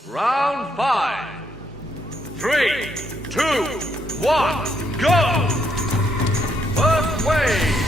Round 5. 3, 2, 1, go! First wave!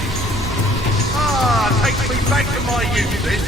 Takes me back to my youth, this.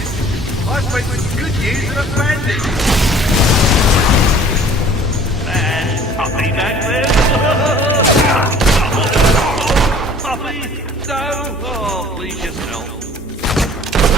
I spent some good years as a bandit. And puppy back there. Puppy? No? Oh, please yourself.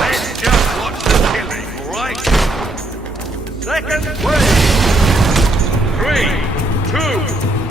Let's just watch the killing, alright? Second wave. 3, 2,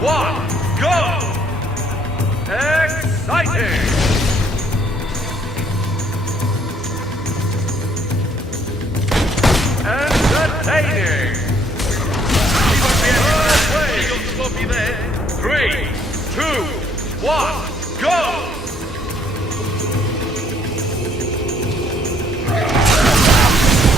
1, go! Exciting! Entertaining! You got sloppy there. 3, 2, 1, go!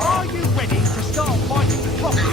Are you ready to start fighting properly?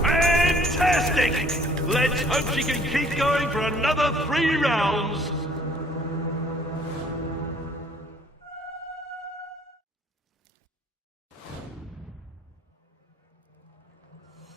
Fantastic! Let's hope she can keep going for another 3 rounds.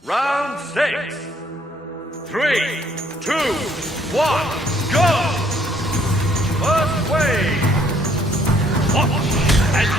Round 6. 3, 2, 1, go! First wave. Watch and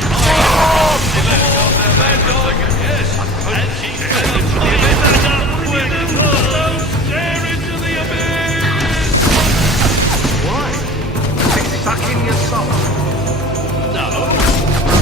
yes. And she stare into the abyss. Why? It's stuck in your soul. No,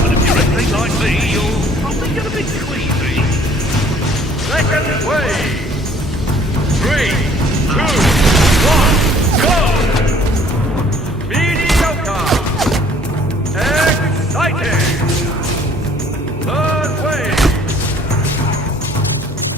but if you're anything like me, you'll probably get a bit queasy. Second wave. 3, 2, 1, go! Mediocre! Exciting! Third wave.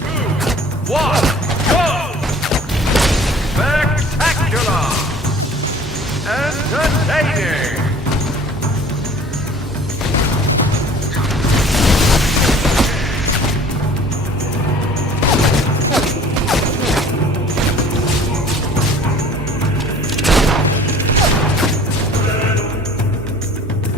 2, 1, go! Spectacular! Entertaining!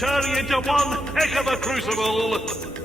Turning into one heck of a crucible.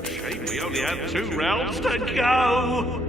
Shame we only have 2 rounds to go.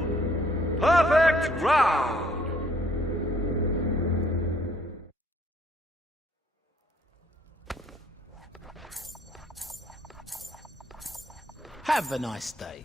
Perfect round. Have a nice day.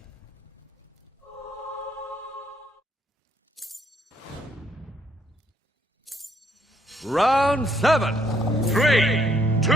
Round 7. 3, 2,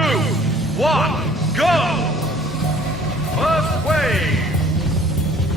1, go! First wave!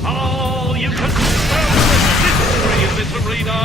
Oh, you can smell the history in this arena!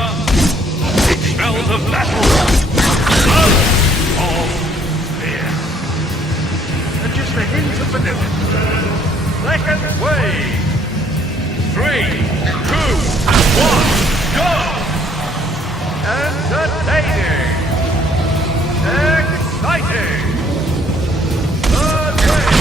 It smells of battle! Blood! Of fear! And just a hint of vanilla. Second wave! 3, 2, 1, go! Entertaining! Exciting! Third wave!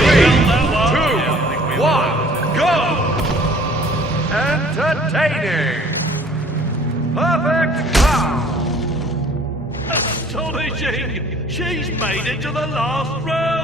3, 2, 1, go! Entertaining! Perfect round! Astonishing! She's made it to the last round!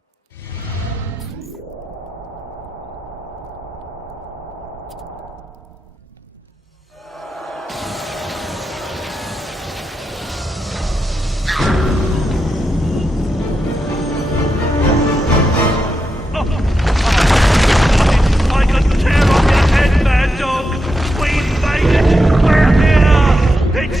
It's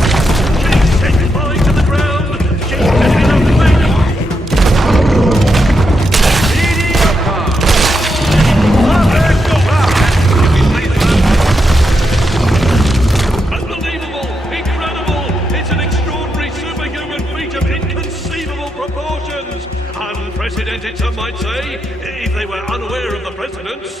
might say, if they were unaware of the precedents.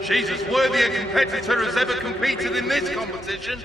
She's as worthy a competitor as ever competed in this competition.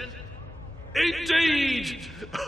Indeed!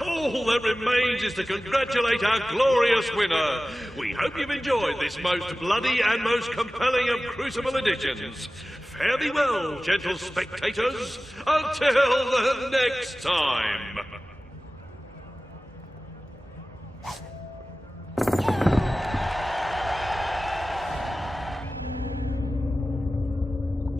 All that remains is to congratulate our glorious winner. We hope you've enjoyed this most bloody and most compelling of Crucible editions. Fare thee well, gentle spectators, until the next time.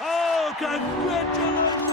Oh, congratulations!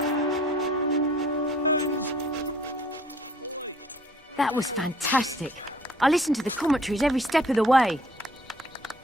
That was fantastic. I listened to the commentaries every step of the way.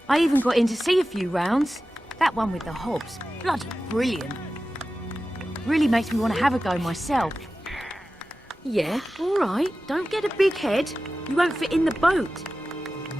I even got in to see a few rounds. That one with the hobs, bloody brilliant. Really makes me want to have a go myself. Yeah, all right. Don't get a big head. You won't fit in the boat.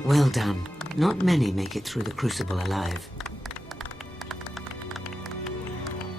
Well done. Not many make it through the crucible alive.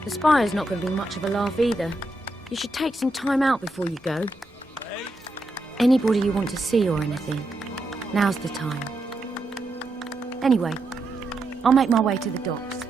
The spire's not going to be much of a laugh either. You should take some time out before you go. Anybody you want to see or anything, now's the time. Anyway, I'll make my way to the docks.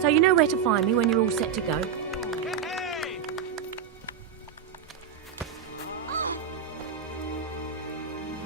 So you know where to find me when you're all set to go.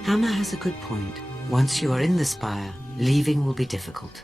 Hammer has a good point. Once you are in the spire, leaving will be difficult.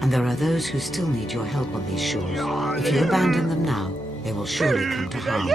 And there are those who still need your help on these shores. If you abandon them now, they will surely come to harm.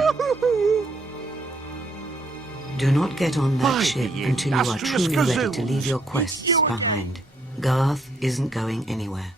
Do not get on that ship until you are truly ready to leave your quests behind. Garth isn't going anywhere.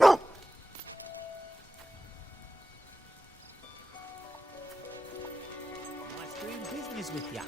Nice doing business with ya.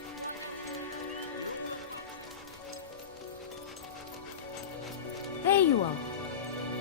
There you are.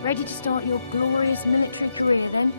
Ready to start your glorious military career, then?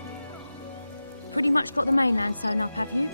Pretty much got the main man sign up, haven't you?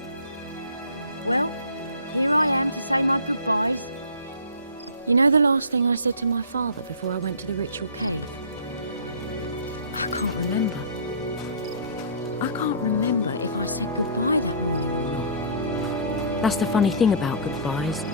You know the last thing I said to my father before I went to the ritual period? I can't remember. I can't remember if I said goodbye to him or not. That's the funny thing about goodbyes.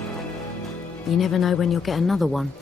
You never know when you'll get another one.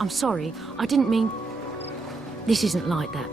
I'm sorry, I didn't mean... This isn't like that.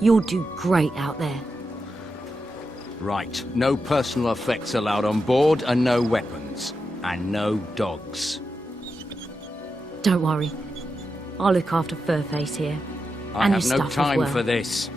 You'll do great out there. Right, no personal effects allowed on board, and no weapons. And no dogs. Don't worry. I'll look after Furface here. I and have his no stuff time as well. for this.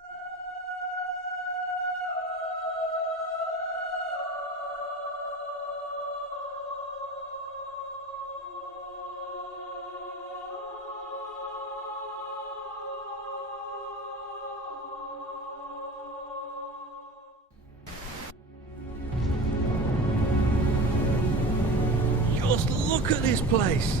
Just look at this place.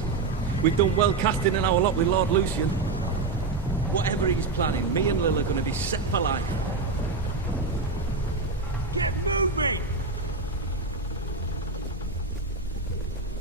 We've done well casting in our lot with Lord Lucien. Whatever he's planning, me and Lil are going to be set for life.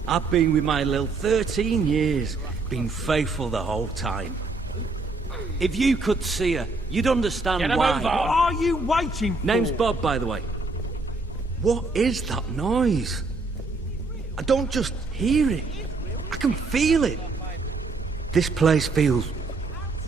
I've been with my Lil 13 years, been faithful the whole time. If you could see her, you'd understand Get him why. over. What are you waiting for? Name's Bob, by the way. What is that noise? I don't just hear it. I can feel it. This place feels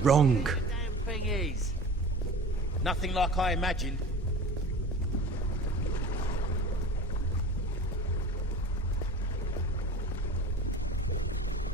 wrong. Damn thing is. Nothing like I imagined.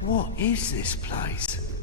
What is this place?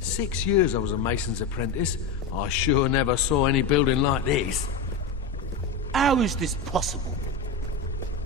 6 years I was a mason's apprentice. I sure never saw any building like this. How is this possible?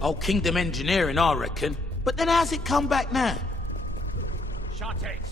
Old Kingdom engineering, I reckon. But then how's it come back now? Shut it.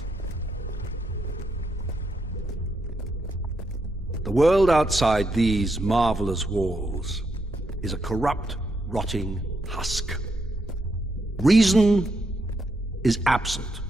The world outside these marvelous walls is a corrupt, rotting husk. Reason is absent.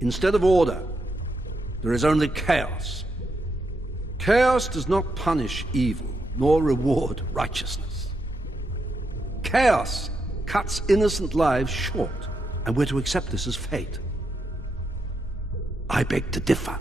Instead of order, there is only chaos. Chaos does not punish evil, nor reward righteousness. Chaos cuts innocent lives short, and we're to accept this as fate. I beg to differ.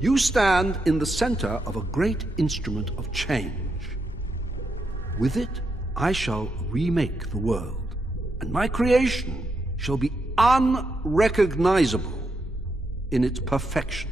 You stand in the center of a great instrument of change. With it, I shall remake the world, and my creation shall be unrecognizable in its perfection.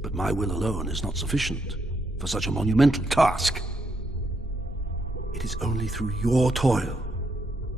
But my will alone is not sufficient for such a monumental task. It is only through your toil,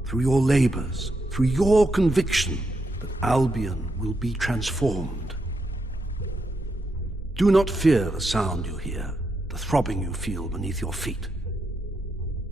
through your labors, through your conviction, that Albion will be transformed. Do not fear the sound you hear, the throbbing you feel beneath your feet.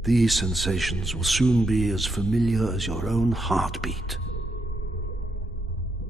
These sensations will soon be as familiar as your own heartbeat.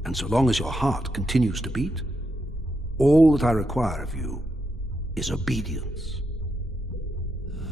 And so long as your heart continues to beat, all that I require of you is obedience.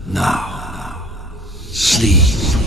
Now, sleep.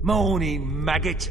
Morning, maggot.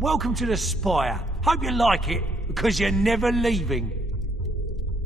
Welcome to the Spire. Hope you like it, because you're never leaving.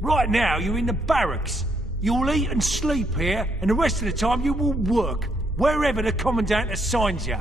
Right now, you're in the barracks. You'll eat and sleep here, and the rest of the time you will work, wherever the Commandant assigns you.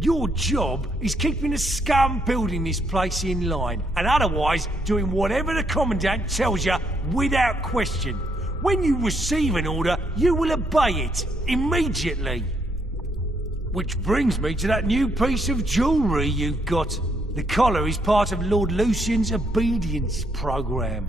Your job is keeping the scum building this place in line, and otherwise doing whatever the Commandant tells you without question. When you receive an order, you will obey it, immediately. Which brings me to that new piece of jewellery you've got. The collar is part of Lord Lucien's obedience program.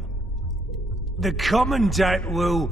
The Commandant will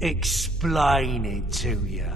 explain it to you.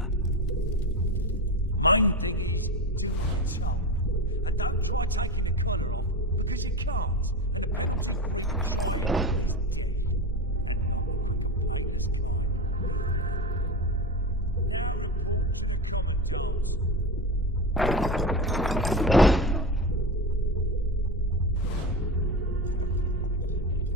And don't try taking the collar off, because you can't.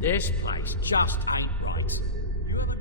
This place just ain't right. You ever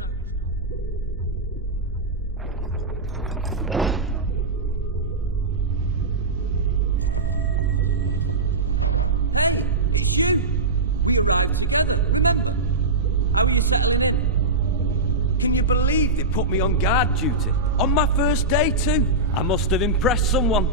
Can you believe they put me on guard duty? On my first day too? I must have impressed someone.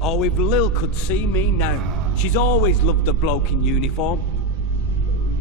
Oh, if Lil could see me now. She's always loved a bloke in uniform.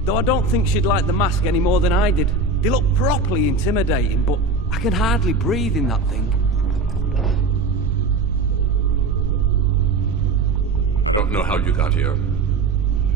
Though I don't think she'd like the mask any more than I did. They look properly intimidating, but I can hardly breathe in that thing. I don't know how you got here,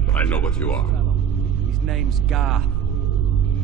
but I know what you are. His name's Garth.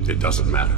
It doesn't matter.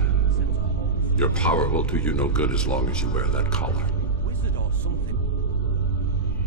Your power will do you no good as long as you wear that collar. Wizard or something.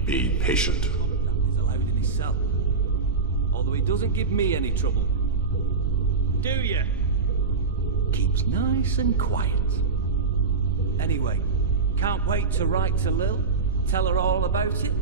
Be patient. He's allowed in his cell. Although he doesn't give me any trouble. Do you? Keeps nice and quiet. Anyway, can't wait to write to Lil, tell her all about it.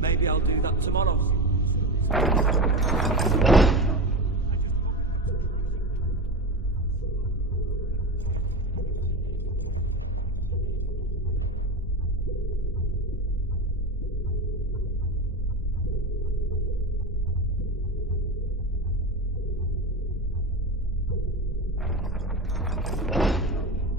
Maybe I'll do that tomorrow.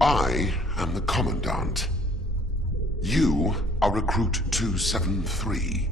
I am the Commandant. You are Recruit 273.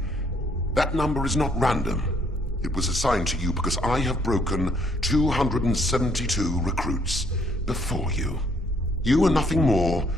That number is not random. It was assigned to you because I have broken 272 recruits before you. You are nothing more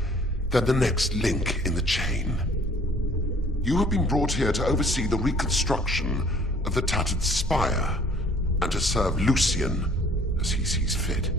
than the next link in the chain. You have been brought here to oversee the reconstruction of the tattered spire and to serve Lucien as he sees fit.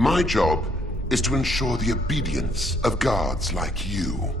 My job is to ensure the obedience of guards like you.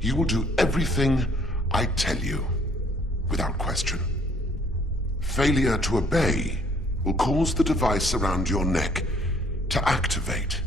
You will do everything I tell you, without question. Failure to obey will cause the device around your neck to activate.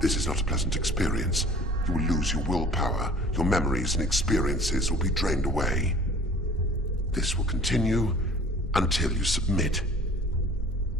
This is not a pleasant experience. You will lose your willpower, your memories and experiences will be drained away. This will continue until you submit.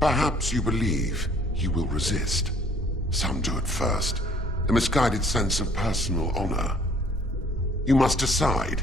Perhaps you believe you will resist. Some do at first, a misguided sense of personal honor. You must decide,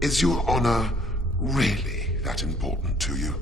is your honor really that important to you?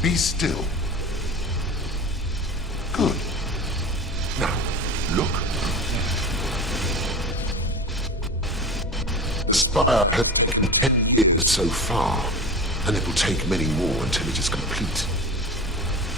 Be still. Good. Now, look. The spire has completed so far, and it will take many more until it is complete.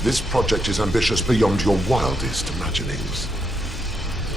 This project is ambitious beyond your wildest imaginings.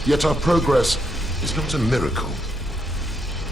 Yet our progress is not a miracle.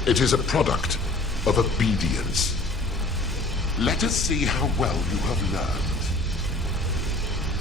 It is a product of obedience. Let us see how well you have learned.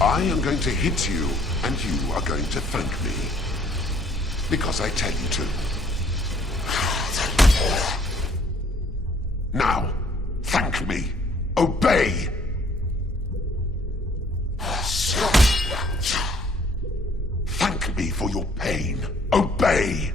I am going to hit you, and you are going to thank me. Because I tell you to. Now, thank me. Obey! Thank me for your pain. Obey!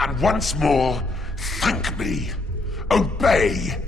And once more, thank me. Obey!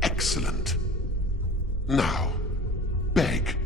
Excellent. Now, beg.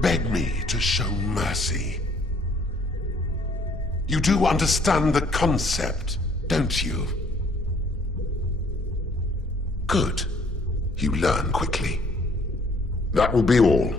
Beg me to show mercy. You do understand the concept, don't you? Good. You learn quickly. That will be all.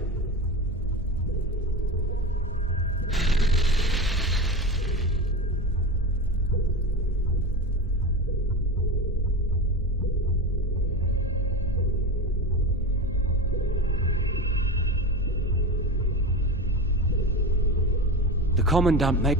The Commandant may...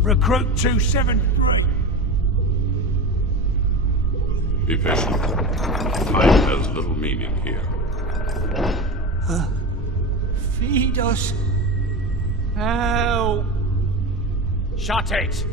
Recruit 273. Be patient. Time has little meaning here. Feed us. Help. Shut it!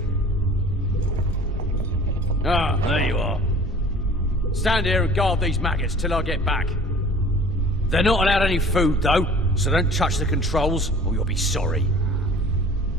Ah, there you are. Stand here and guard these maggots till I get back. They're not allowed any food, though, so don't touch the controls, or you'll be sorry.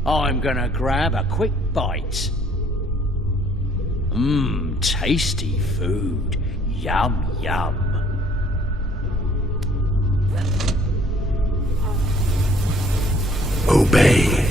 I'm gonna grab a quick bite. Mmm, tasty food. Yum, yum. Obey.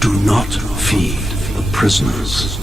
Do not feed the prisoners.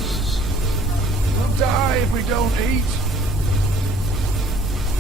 We'll die if we don't eat.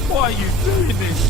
Why are you doing this?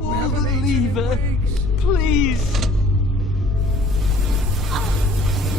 We haven't eaten in weeks. Please.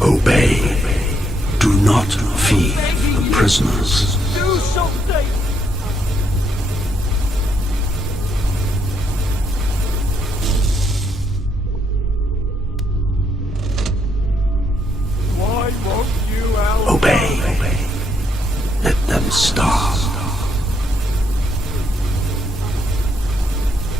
Obey. Do not feed the prisoners. Do something. Why won't you help? Obey. Let them starve.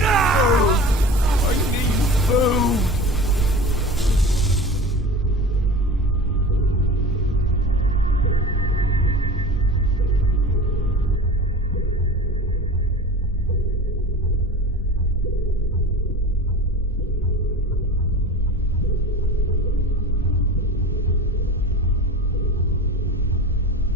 I need food.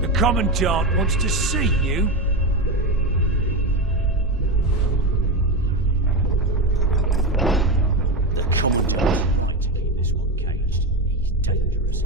The Commandant wants to see you. The Commandant would like to keep this one caged. He's dangerous.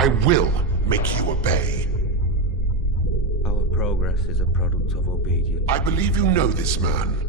I will make you obey. Our progress is a product of obedience. I believe you know this man.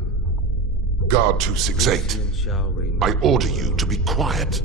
Guard 268. I order you to be quiet.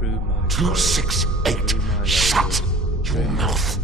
268, shut your mouth.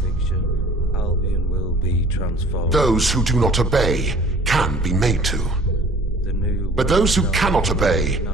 Albion will be transformed. Those who do not obey can be made to. But those who cannot obey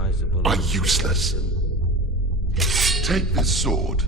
are useless. Take this sword.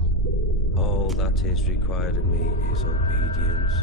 All that is required of me is obedience.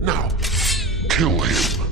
Now, kill him.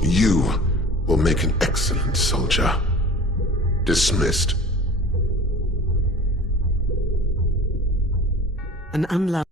You will make an excellent soldier. Dismissed. An unloved...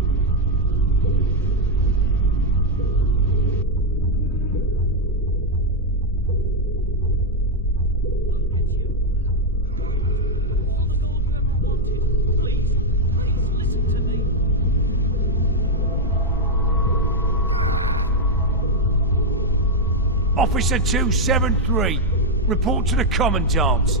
Officer 273, report to the Commandant.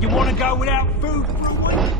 You want to go without food for a week?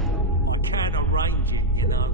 I can arrange it, you know.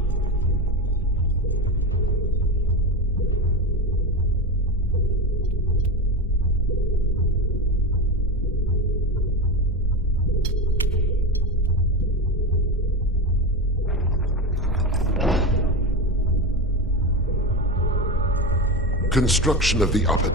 Construction of the upper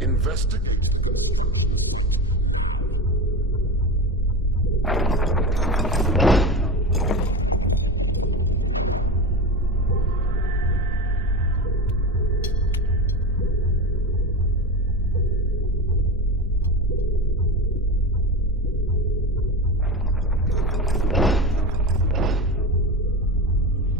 investigate.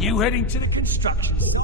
You heading to the construction site?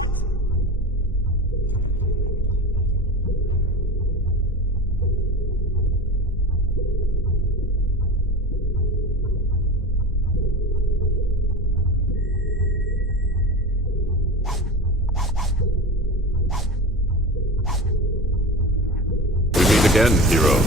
We meet again, hero.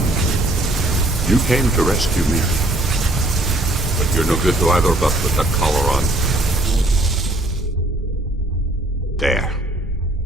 You came to rescue me. But you're no good to either of us with that collar on. There.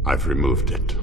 I've removed it.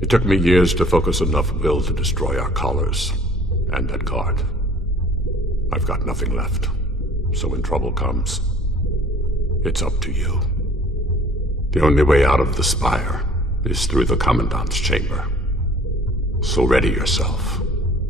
It took me years to focus enough will to destroy our collars and that guard. I've got nothing left. So when trouble comes, it's up to you. The only way out of the spire is through the Commandant's chamber. So ready yourself,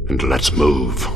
and let's move.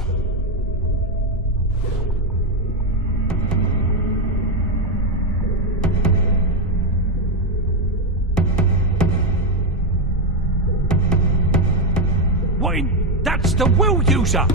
That's the will user!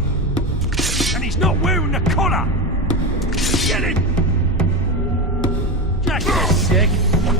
And he's not wearing the collar! Get him! Just a sec.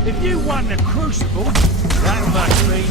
If you won the crucible, that must mean...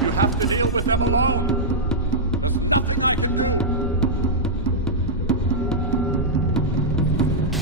You have to deal with them alone.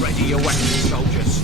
Ready your weapons, soldiers.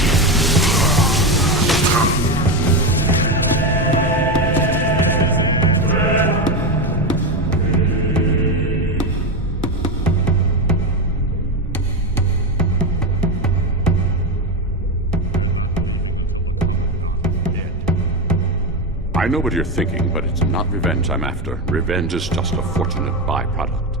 I know what you're thinking, but it's not revenge I'm after. Revenge is just a fortunate byproduct.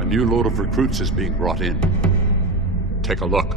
A new load of recruits is being brought in. Take a look.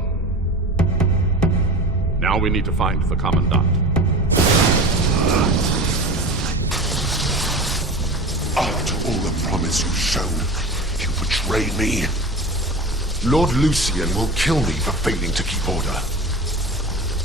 Now we need to find the Commandant. After all the promise you've shown, you betrayed me. Lord Lucien will kill me for failing to keep order.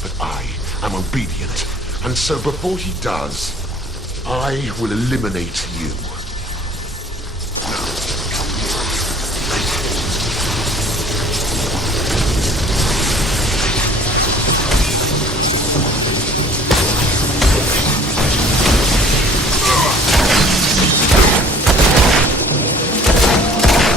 But I am obedient, and so before he does, I will eliminate you.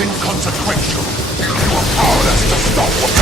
Inconsequential. You are powerless to stop what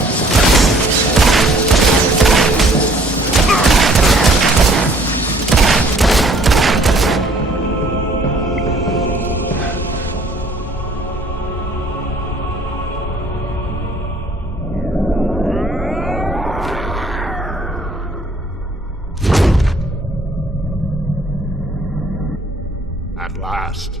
At last.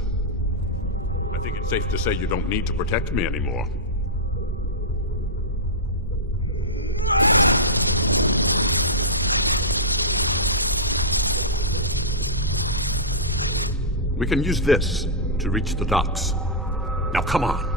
I think it's safe to say you don't need to protect me anymore. We can use this to reach the docks. Now come on.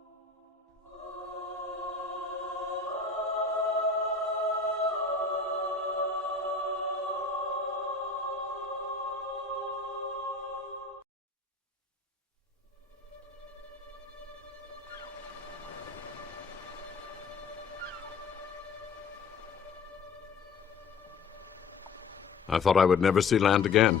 I thought I would never see land again.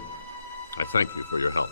I thank you for your help.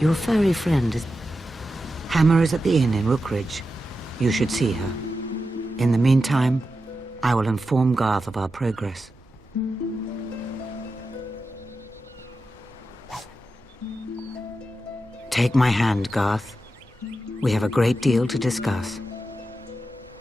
Your furry friend is... Hammer is at the inn in Rookridge. You should see her. In the meantime, I will inform Garth of our progress. Take my hand, Garth. We have a great deal to discuss.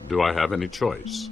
Do I have any choice?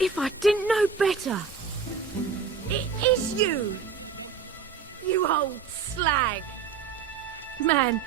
If I didn't know better, it is you! You old slag! Man,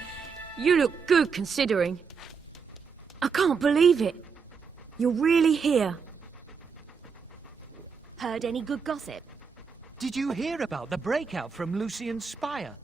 you look good considering. I can't believe it. You're really here. Heard any good gossip? Did you hear about the breakout from Lucien's spire?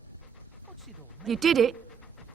You did it.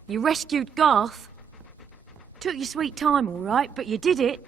You rescued Garth. Took your sweet time, all right, but you did it.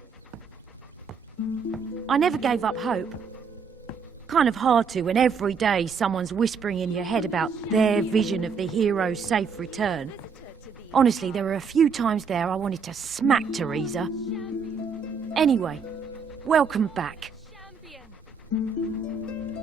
I never gave up hope. Kind of hard to when every day someone's whispering in your head about their vision of the hero's safe return. Honestly, there were a few times there I wanted to smack Teresa. Anyway, welcome back.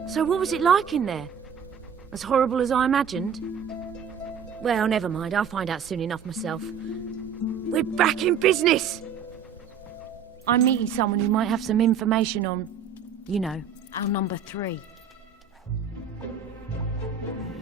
So what was it like in there? As horrible as I imagined? Well, never mind, I'll find out soon enough myself. We're back in business! I'm meeting someone who might have some information on, you know, our number 3.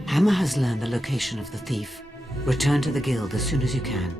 Hammer has learned the location of the thief. Return to the guild as soon as you can.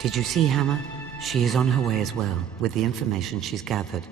Did you see Hammer? She is on her way as well, with the information she's gathered.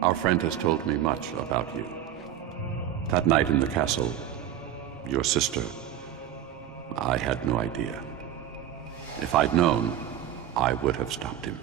Our friend has told me much about you. That night in the castle, your sister, I had no idea. If I'd known, I would have stopped him.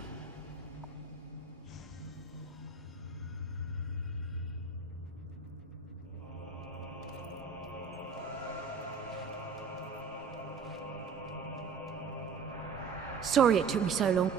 Sorry it took me so long.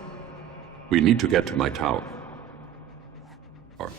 We need to get to my tower. Or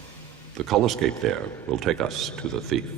the color's gate there will take us to the thief.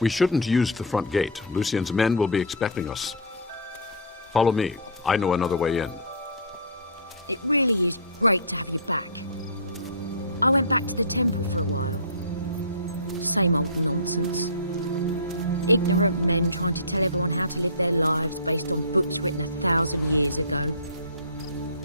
We shouldn't use the front gate. Lucien's men will be expecting us. Follow me. I know another way in.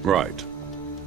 Right.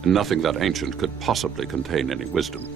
Nothing that ancient could possibly contain any wisdom.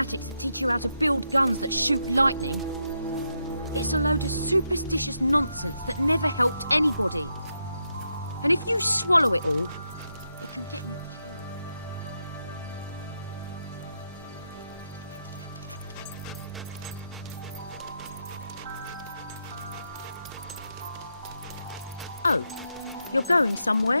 You're going somewhere?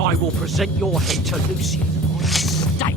I will present your head to Lucien on a stake.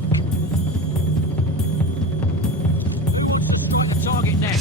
Find the target now.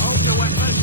Hold your weapon.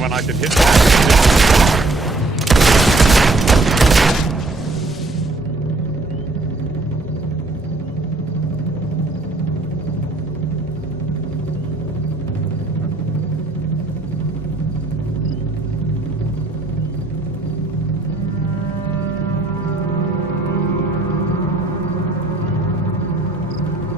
When I can hit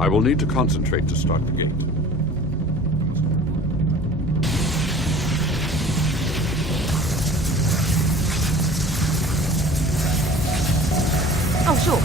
I will need to concentrate to start the gate. Oh, sure.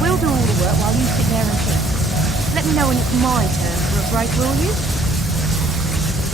We'll do all the work while you sit there and think. Let me know when it's my turn for a break, will you?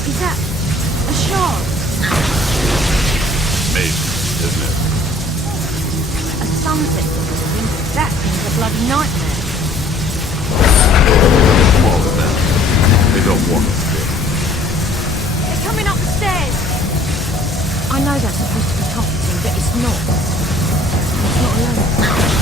Is that a shark? Amazing, isn't it? A sunset building? That seems a bloody nightmare. Smaller than. They don't want us there. They're coming up the stairs. I know that's supposed to be comforting, but it's not. It's not alone.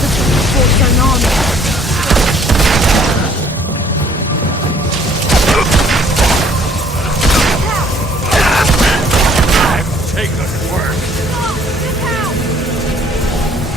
Just like the Fort Zone Army. Take this work.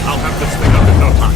I'll have this thing up in no time.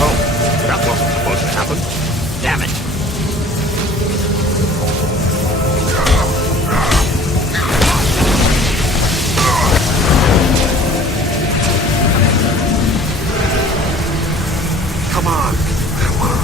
Oh, that wasn't supposed to happen. Damn it. Come on. Come on.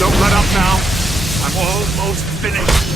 Don't let up now. I'm almost finished.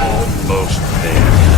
Almost there.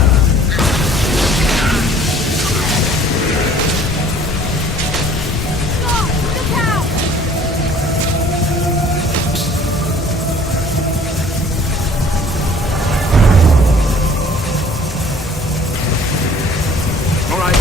All right,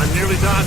I'm nearly done.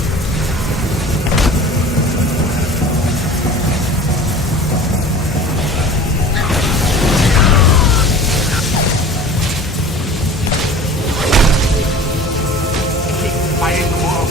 Fighting the wall.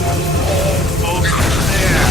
Almost there.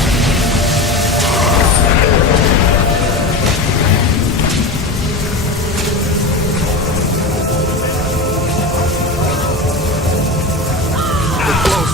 We're close.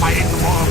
Fighting the wall.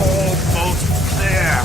Almost there.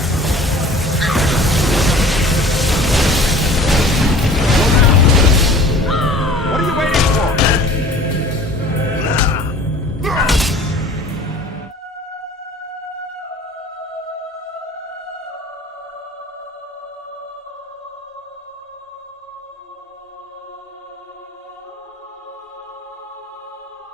What are you waiting for?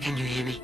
Can you hear me?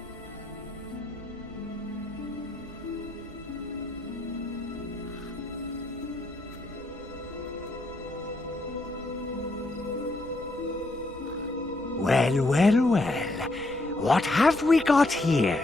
Well, well, well. What have we got here?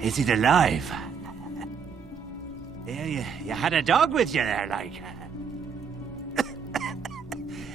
Is it alive? You had a dog with you there, like.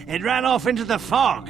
It ran off into the fog.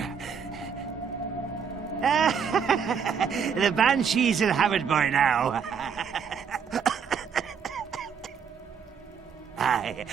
The banshees will have it by now. Aye,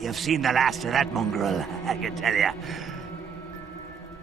you've seen the last of that mongrel, I can tell you.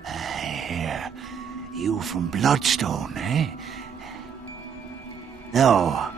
Here, you from Bloodstone, eh? No,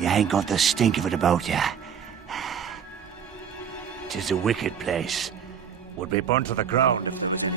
you ain't got the stink of it about you. 'Tis a wicked place. Would be burnt to the ground if there was... So,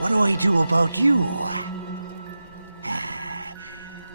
what do I do about you?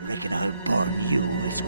Reckon I'll burn you as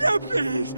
No, please.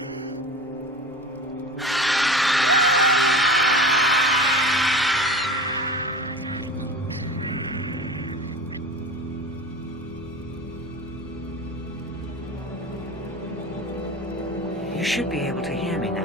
You should be able to hear me now.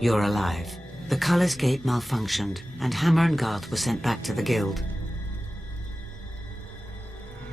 You're alive. The Culler's Gate malfunctioned, and Hammer and Garth were sent back to the Guild.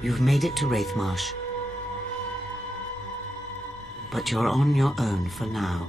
You've made it to Wraithmarsh. But you're on your own for now.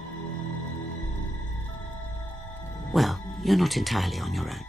Well, you're not entirely on your own.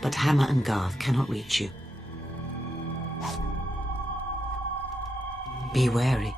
But Hammer and Garth cannot reach you. Be wary.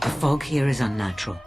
The fog here is unnatural.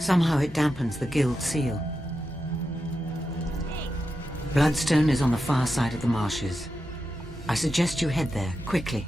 Somehow it dampens the Guild seal. Bloodstone is on the far side of the marshes. I suggest you head there, quickly.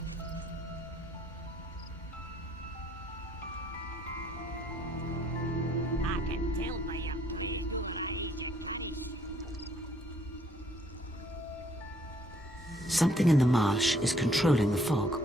Something in the marsh is controlling the fog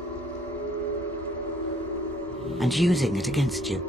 and using it against you.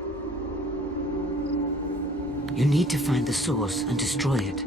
You need to find the source and destroy it.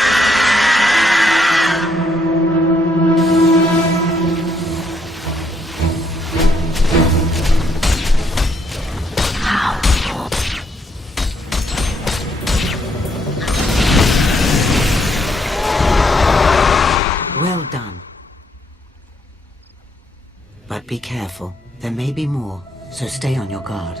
Be careful. There may be more, so stay on your guard.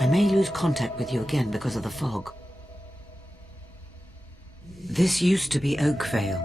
I may lose contact with you again because of the fog. This used to be Oakvale,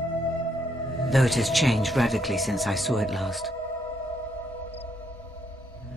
though it has changed radically since I saw it last.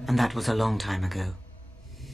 And that was a long time ago.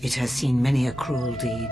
It has seen many a cruel deed.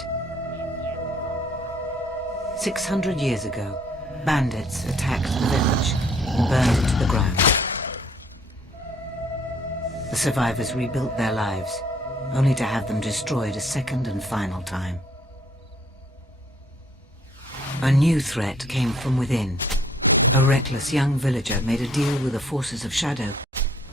600 years ago, bandits attacked the village and burned it to the ground. The survivors rebuilt their lives, only to have them destroyed a second and final time. A new threat came from within. A reckless young villager made a deal with the forces of Shadow,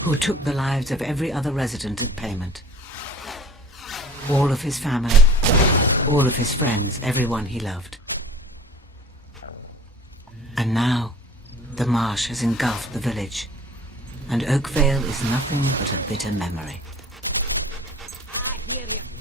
who took the lives of every other resident at payment. All of his family, all of his friends, everyone he loved. And now, the marsh has engulfed the village, and Oakvale is nothing but a bitter memory.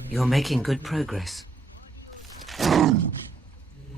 You're making good progress.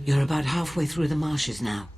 You're about halfway through the marshes now.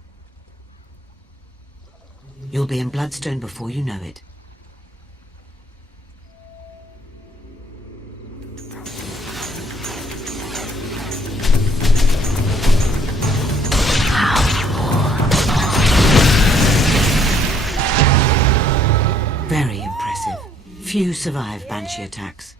You'll be in Bloodstone before you know it. Few survive Banshee attacks.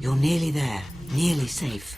You're nearly there, nearly safe.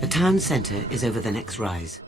The town centre is over the next rise.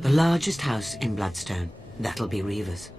The largest house in Bloodstone, that'll be Reaver's.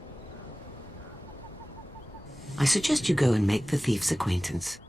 I suggest you go and make the thief's acquaintance.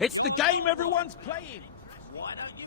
It's the game everyone's playing. Why don't you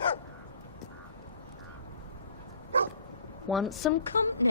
play? Want some company?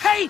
Hey,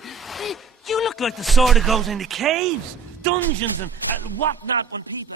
you look like the sort of goes into caves, dungeons, and whatnot when people.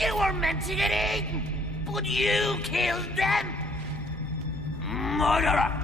You were meant to get eaten, but you killed them! Murderer!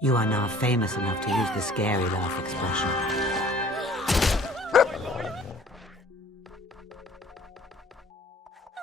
You are now famous enough to use the scary laugh expression.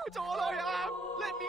It's all I have! Let me...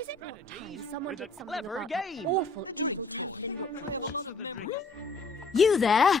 Is it not time someone did something clever about game? that awful evil You there?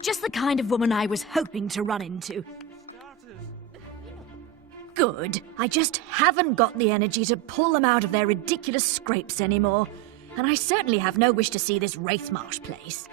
Just the kind of woman I was hoping to run into. Good. I just haven't got the energy to pull them out of their ridiculous scrapes anymore. And I certainly have no wish to see this Wraithmarsh place.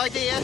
idea.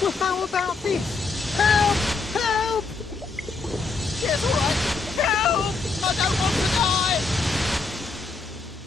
Well, how about this? Help! Help! Yes, all right. Help! I don't want to die!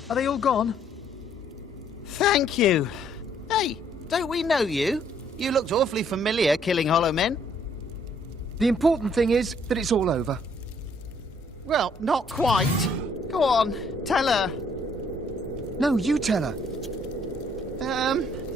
Are they all gone? Thank you. Hey, don't we know you? You looked awfully familiar killing Hollow Men. The important thing is that it's all over. Well, not quite. Go on, tell her. No, you tell her.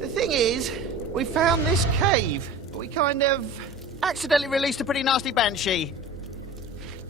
The thing is, we found this cave. We kind of accidentally released a pretty nasty banshee.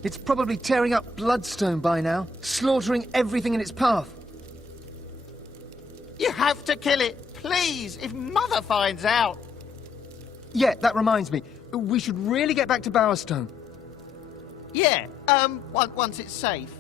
It's probably tearing up Bloodstone by now, slaughtering everything in its path. You have to kill it, please, if Mother finds out. Yeah, that reminds me. We should really get back to Bowerstone. Yeah, once it's safe.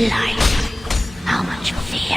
Life. How much fear?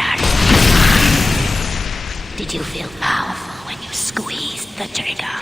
Did you feel powerful when you squeezed the trigger?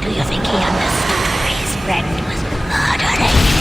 Do you think he understood his friend was murdering?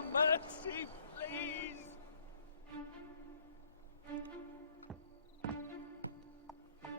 for mercy, please!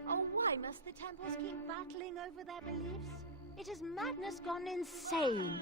Oh, why must the temples keep battling over their beliefs? It is madness gone insane.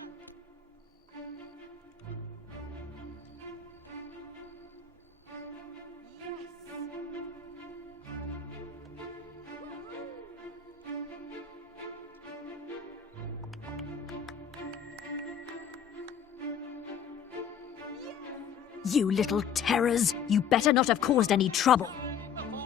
You little terrors! You better not have caused any trouble.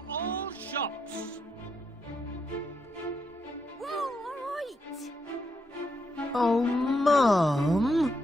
All shots! Whoa, all right! Oh, Mum?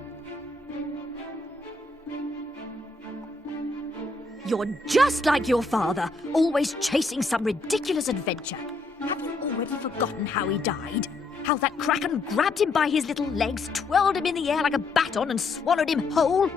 You're just like your father, always chasing some ridiculous adventure. Have you already forgotten how he died? How that kraken grabbed him by his little legs, twirled him in the air like a baton and swallowed him whole?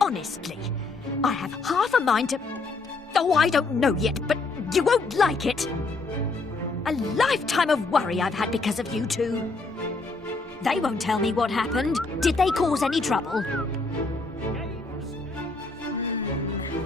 Honestly, I have half a mind to... Oh, I don't know yet, but you won't like it. A lifetime of worry I've had because of you two. They won't tell me what happened. Did they cause any trouble?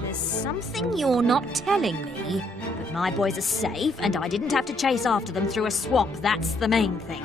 There's something you're not telling me. But my boys are safe, and I didn't have to chase after them through a swamp. That's the main thing.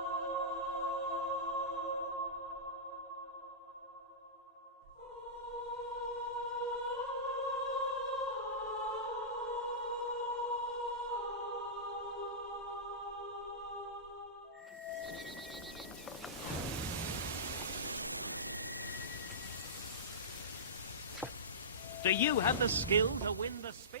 Do you have the skill to win the spin?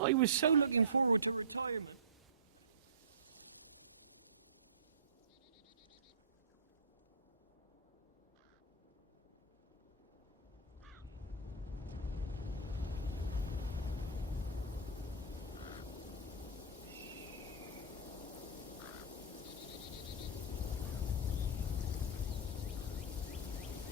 I was so looking forward to retirement.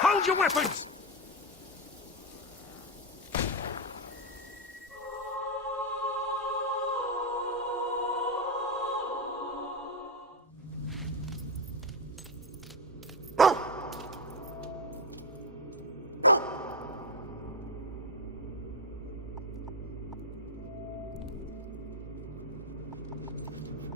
Hold your weapons!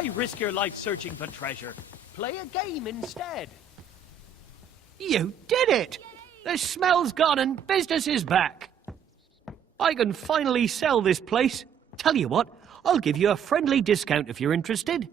Why risk your life searching for treasure? Play a game instead. You did it! The smell's gone and business is back. I can finally sell this place. Tell you what, I'll give you a friendly discount if you're interested.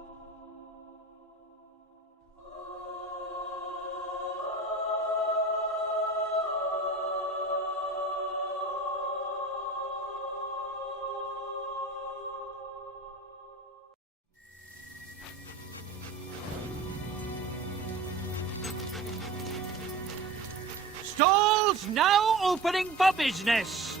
Stalls now opening for business.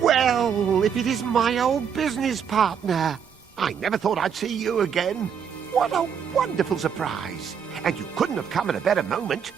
Well, if it isn't my old business partner. I never thought I'd see you again. What a wonderful surprise. And you couldn't have come at a better moment.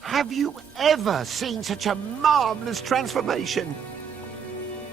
Have you ever seen such a marvelous transformation?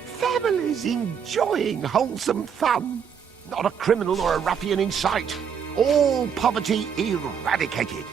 Families enjoying wholesome fun. Not a criminal or a ruffian in sight. All poverty eradicated.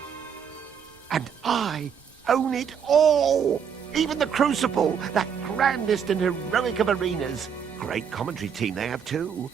And I own it all. Even the crucible, that grandest and heroic of arenas. Great commentary team they have too.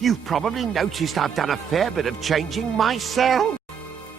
You've probably noticed I've done a fair bit of changing myself.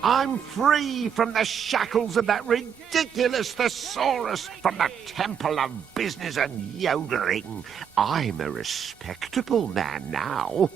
I'm free from the shackles of that ridiculous thesaurus, from the temple of business and yodeling. I'm a respectable man now.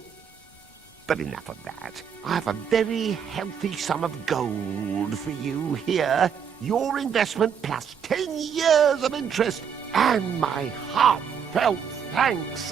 But enough of that. I have a very healthy sum of gold for you here. Your investment plus 10 years of interest and my heartfelt thanks.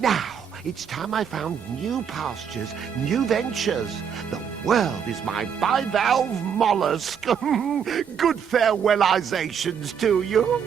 Now, it's time I found new pastures, new ventures. The world is my bivalve mollusk. Good farewellizations to you.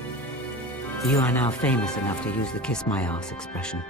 You are now famous enough to use the kiss my ass expression.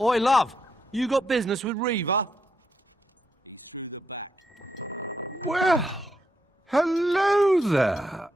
Oi, love, you got business with Reaver? Well, hello there.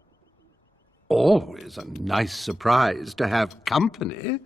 Always a nice surprise to have company.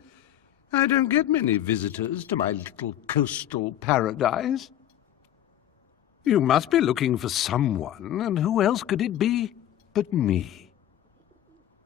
I don't get many visitors to my little coastal paradise. You must be looking for someone, and who else could it be but me?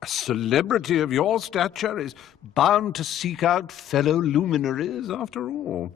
A celebrity of your stature is bound to seek out fellow luminaries, after all.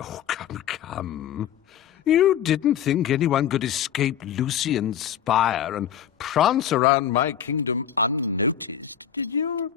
Oh, come. You didn't think anyone could escape Lucien's spire and prance around my kingdom unnoticed, did you?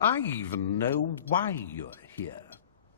I even know why you're here.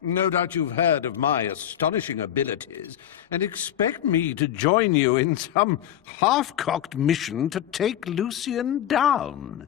No doubt you've heard of my astonishing abilities and expect me to join you in some half-cocked mission to take Lucien down.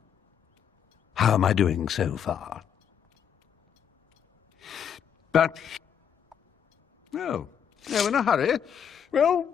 How am I doing so far? But... Oh, no, in a hurry. Well,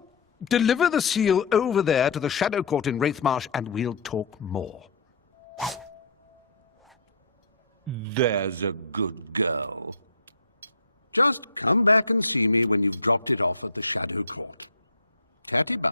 deliver the seal over there to the Shadow Court in Wraithmarsh and we'll talk more. There's a good girl. Just come back and see me when you've dropped it off at the Shadow Court. Tatty-bye.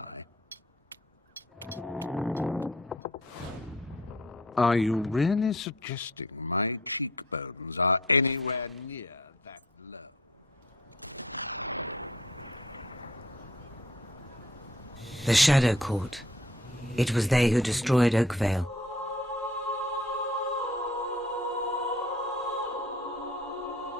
Are you really suggesting my cheekbones are anywhere near that low? The Shadow Court. It was they who destroyed Oakvale.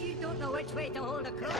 You don't know which way to hold a crook.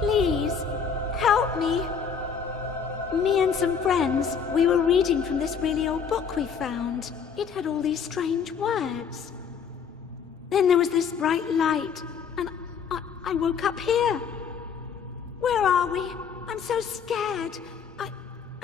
Please, help me. Me and some friends, we were reading from this really old book we found. It had all these strange words. Then there was this bright light, and I woke up here. Where are we? I'm so scared. I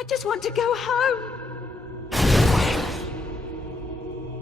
just want to go home.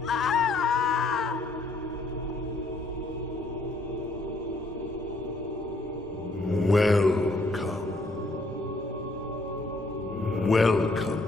Ah! Welcome. Welcome.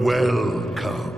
Welcome.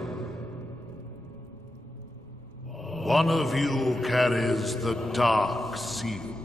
One of you carries the Dark Seal.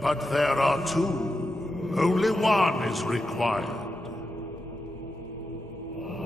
But there are two. Only one is required.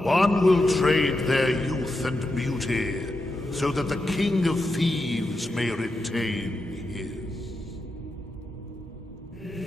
One will trade their youth and beauty so that the King of Thieves may retain his.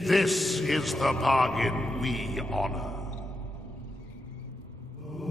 This is the bargain we honor.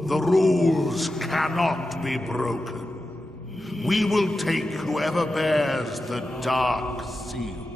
The rules cannot be broken. We will take whoever bears the Dark Seal.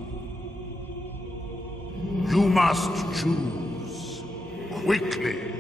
You must choose quickly.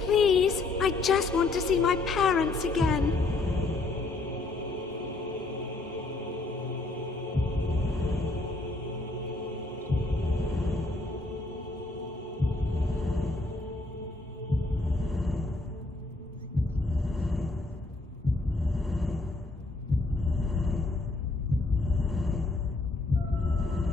Please, I just want to see my parents again.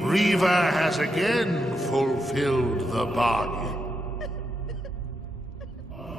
Riva has again fulfilled the bargain.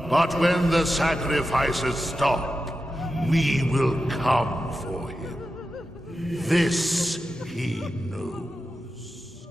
But when the sacrifices stop, we will come for him. This he knows.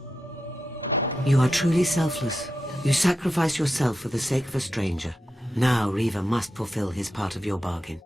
You are truly selfless. You sacrifice yourself for the sake of a stranger. Now Riva must fulfill his part of your bargain.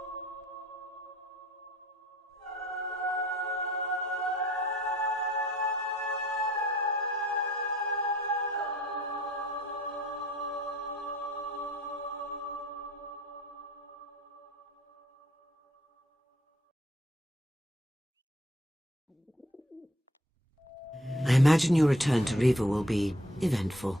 imagine your return to Riva will be eventful.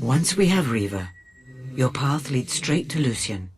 Once we have Riva, your path leads straight to Lucien.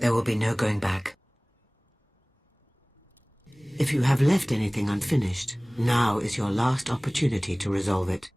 There will be no going back. If you have left anything unfinished, now is your last opportunity to resolve it.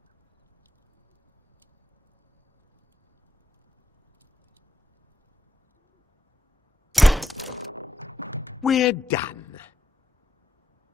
We're done.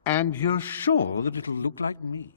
And you're sure that it'll look like me?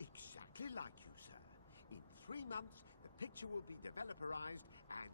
Exactly like you, sir. In 3 months, the picture will be developerized and...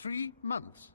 3 months?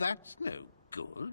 That's no good.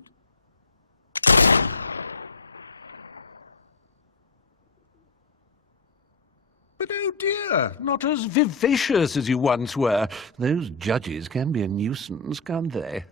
But oh dear, not as vivacious as you once were. Those judges can be a nuisance, can't they?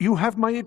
You have my...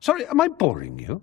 Sorry, am I boring you?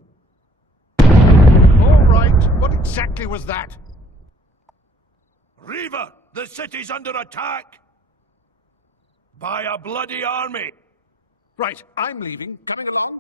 All right, what exactly was that? Riva, the city's under attack! By a bloody army! Right, I'm leaving. Coming along?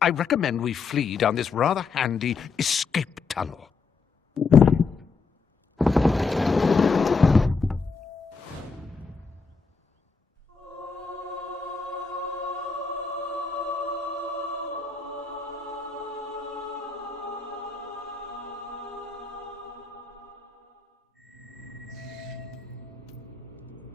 I recommend we flee down this rather handy escape tunnel.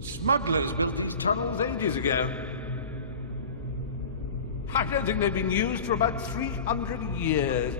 Smugglers built these tunnels ages ago. I don't think they've been used for about 300 years.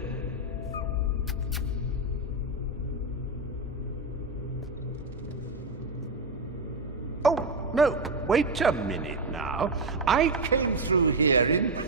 Oh, no, wait a minute now. I came through here in...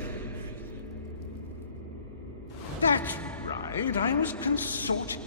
That's right, I was consorting.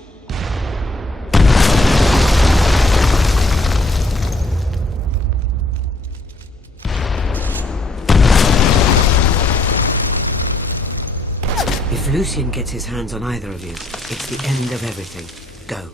If Lucien gets his hands on either of you, it's the end of everything. Go.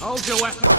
Hold your weapon.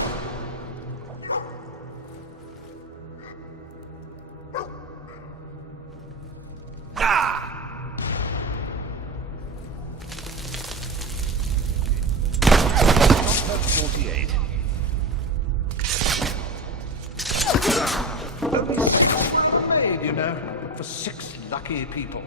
Made, you know, for 6 lucky people.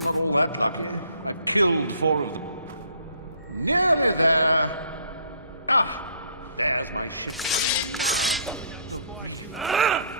I killed 4 of them.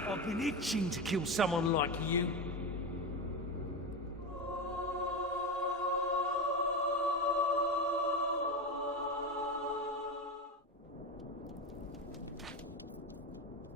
I've been itching to kill someone like you.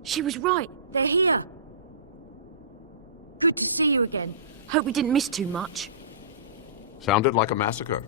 She was right. They're here. Good to see you again. Hope we didn't miss too much. Sounded like a massacre.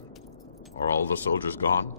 Are all the soldiers gone?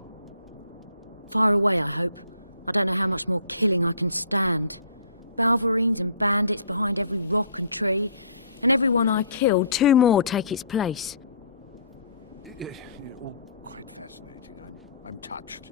Everyone I killed, 2 more take its place. Oh, quite fascinating. I'm touched.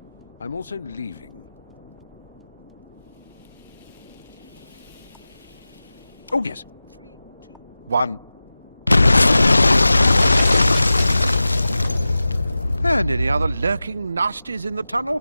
I'm also leaving. Oh, yes. 1. And any other lurking nasties in the tunnel?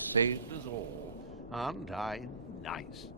Saved us all. Aren't I nice?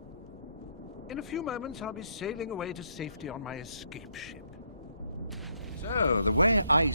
In a few moments, I'll be sailing away to safety on my escape ship. So, the way I...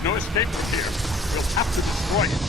There's no escape from here. We'll have to destroy it.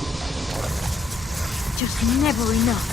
Just never enough.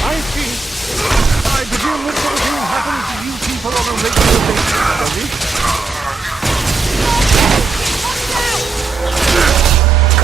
I see. I presume this sort of thing happens to you people on a regular basis, does it?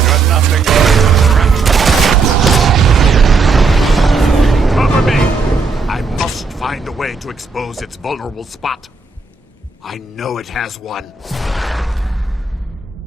You're nothing but a distraction. Cover me! I must find a way to expose its vulnerable spot. I know it has one.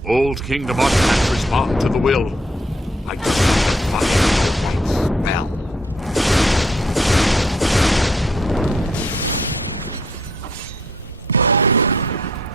Old Kingdom Art can't respond to the will. I just have to find the right spell.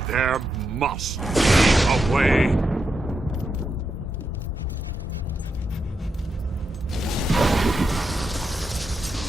There must be a way.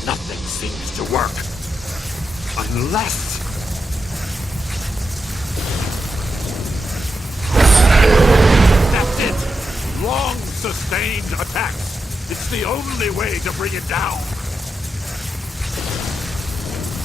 Nothing seems to work. Unless... That's it! Long, sustained attacks. It's the only way to bring it down.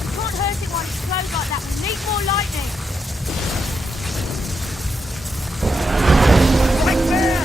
You can't hurt it while it's closed like that. We need more lightning. Right there!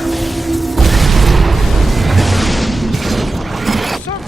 Some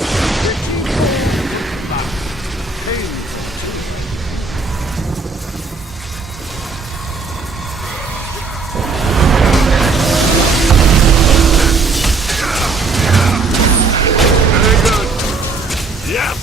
Yes!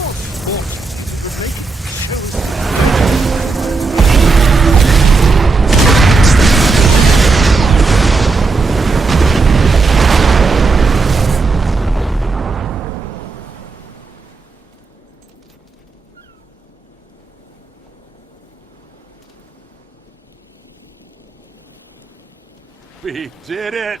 We did it!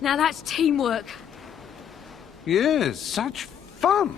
Now that's teamwork. Yes, such fun.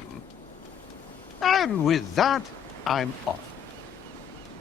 And with that, I'm off.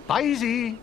Bye-zy.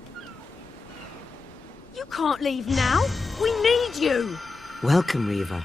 You can't leave now. We need you. Welcome, Reaver.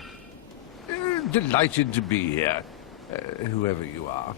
Delighted to be here, whoever you are.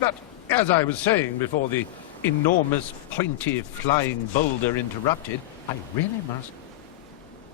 But, as I was saying before the enormous, pointy, flying boulder interrupted, I really must...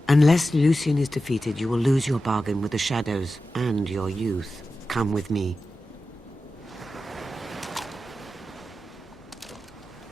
Unless Lucien is defeated, you will lose your bargain with the shadows and your youth. Come with me.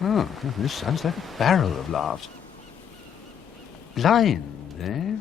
Oh, this sounds like a barrel of laughs. Blind, eh?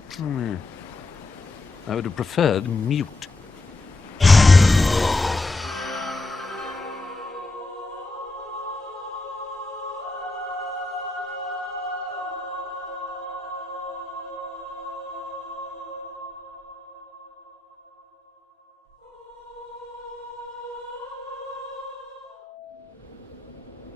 I would have preferred mute.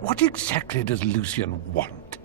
What exactly does Lucien want?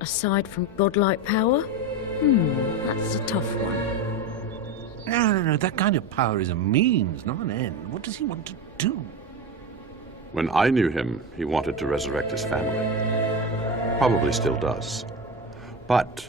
Aside from godlike power? That's a tough one. No, that kind of power is a means, not an end. What does he want to do? When I knew him, he wanted to resurrect his family. Probably still does. But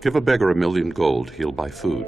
give a beggar 1,000,000 gold, he'll buy food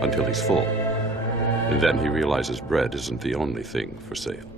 until he's full. And then he realizes bread isn't the only thing for sale.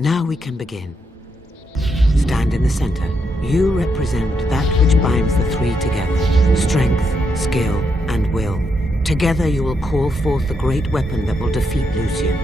Now we can begin. Stand in the center. You represent that which binds the three together. Strength, skill, and will. Together you will call forth the great weapon that will defeat Lucien.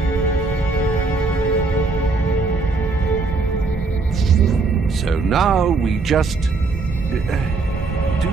So now we just... do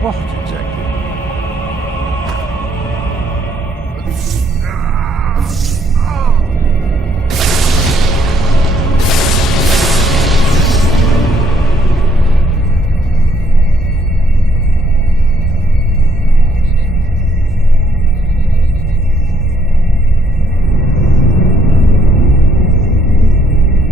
what exactly?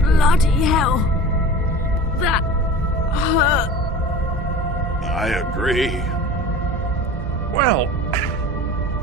Bloody hell. That hurt. I agree. Well,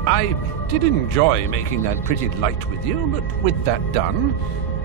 I did enjoy making that pretty light with you, but with that done,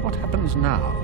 what happens now?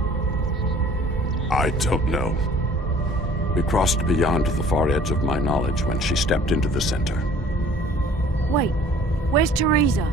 I don't know. We crossed beyond the far edge of my knowledge when she stepped into the center. Wait, where's Teresa?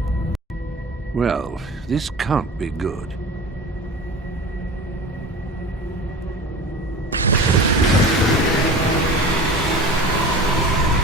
Well, this can't be good.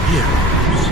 Heroes.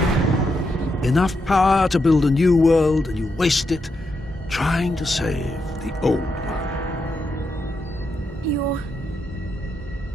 Enough power to build a new world, and you waste it trying to save the old one.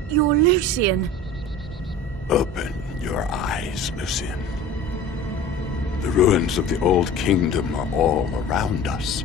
You're Lucien. Open your eyes, Lucien. The ruins of the old kingdom are all around us.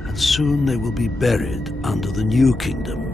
And soon they will be buried under the new kingdom.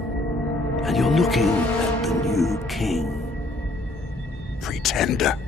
And you're looking at the new king. Pretender.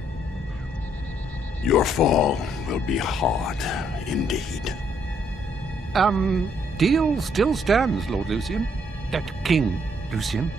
Your fall will be hard indeed. Deal still stands, Lord Lucien. King Lucien.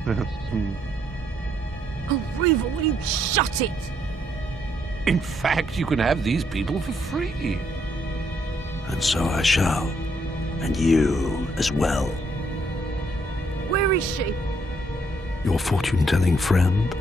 Oh, Reaver, will you shut it? In fact, you can have these people for free. And so I shall. And you as well. Where is she? Your fortune-telling friend?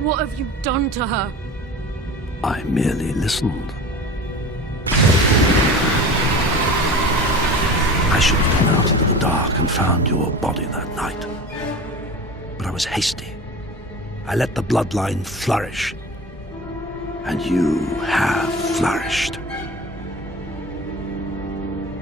What have you done to her? I merely listened. I should have gone out into the dark and found your body that night. But I was hasty. I let the bloodline flourish. And you have flourished.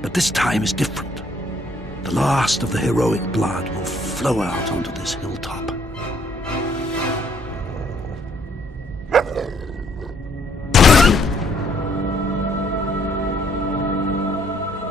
But this time is different. The last of the heroic blood will flow out onto this hilltop.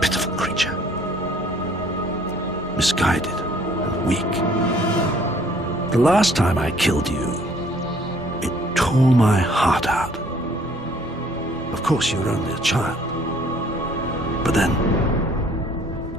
Pitiful creature. Misguided and weak. The last time I killed you, it tore my heart out. Of course, you were only a child. But then,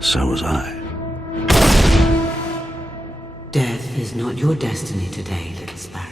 so was I. Death is not your destiny today, little sparrow.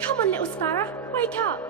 Come on, little sparrow, wake up.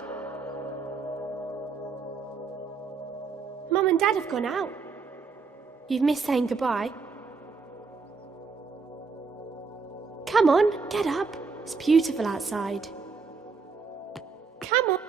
Mum and Dad have gone out. You've missed saying goodbye. Come on, get up. It's beautiful outside. Come on.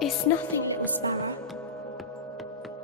It's nothing, little sparrow.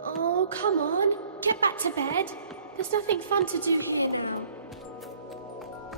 Oh, come on. Get back to bed. There's nothing fun to do here now.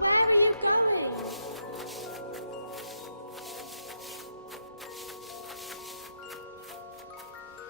Where are you going?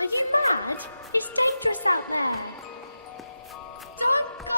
Are you mad? It's dangerous out there. Don't go!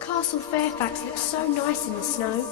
Castle Fairfax looks so nice in the snow.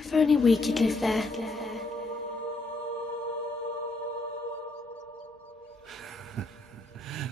If only we could live there.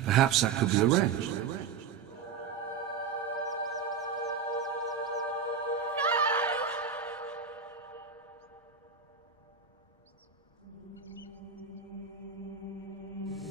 Perhaps that could be arranged.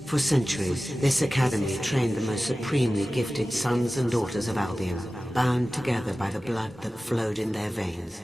For centuries, this academy trained the most supremely gifted sons and daughters of Albion, bound together by the blood that flowed in their veins.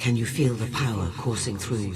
Can you feel the power coursing through you?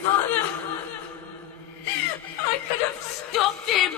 Father! I could have stopped him!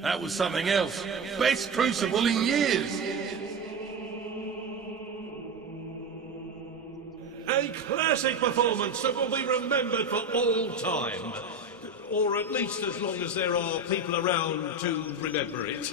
That was something else. Best crucible in years. A classic performance that will be remembered for all time. Or at least as long as there are people around to remember it.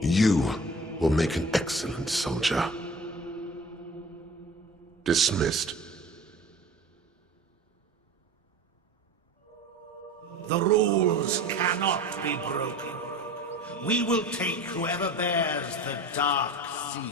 You will make an excellent soldier. Dismissed. The rules cannot be broken. We will take whoever bears the dark seal.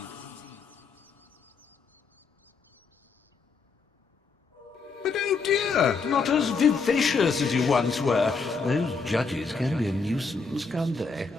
But oh dear, not as vivacious as you once were. Those judges can be a nuisance, can't they?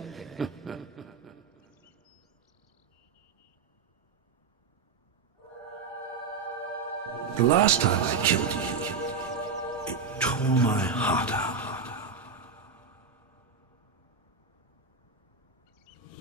The last time I killed you, it tore my heart out.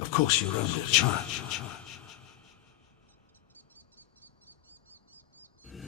Of course, you're only a child.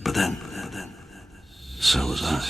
But then, so was I.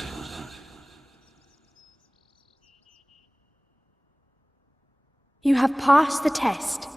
You have passed the test.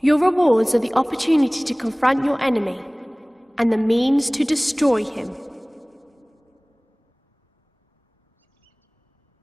Your rewards are the opportunity to confront your enemy and the means to destroy him.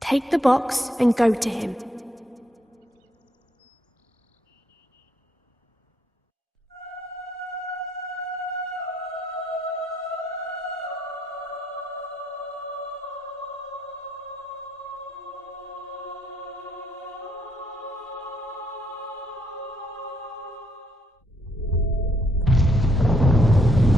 Take the box and go to him.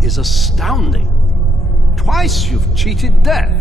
Is astounding. Twice you've cheated death.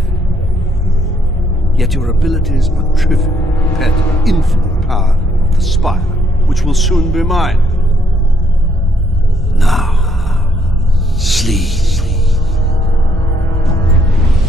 Yet your abilities are trivial compared to the infinite power of the spire, which will soon be mine. Now, sleep.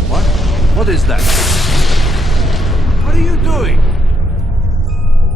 What? What is that? What are you doing?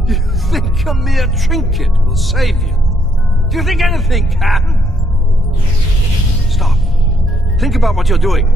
You think a mere trinket will save you? Do you think anything can? Stop. Think about what you're doing.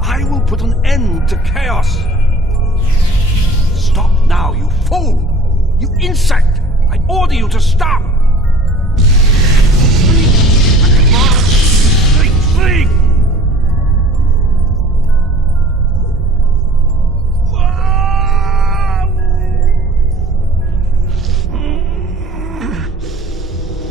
I will put an end to chaos. Stop now, you fool! You insect! I order you to stop! Sleep! I command! Sleep! Sleep!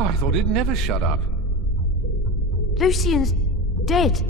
I thought it'd never shut up. Lucien's dead.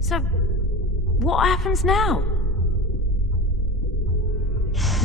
So, what happens now?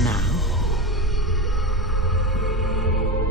Now?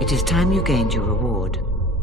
It is time you gained your reward.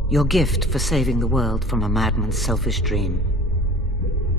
Your gift for saving the world from a madman's selfish dream.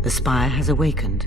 The spire has awakened,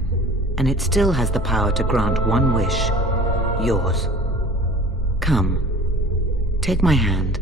and it still has the power to grant one wish. Yours. Come. Take my hand.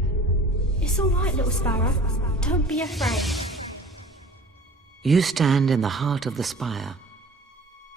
It's all right, little sparrow. Don't be afraid. You stand in the heart of the spire,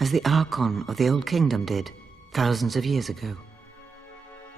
as the Archon of the Old Kingdom did thousands of years ago.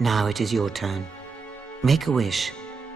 Now it is your turn. Make a wish,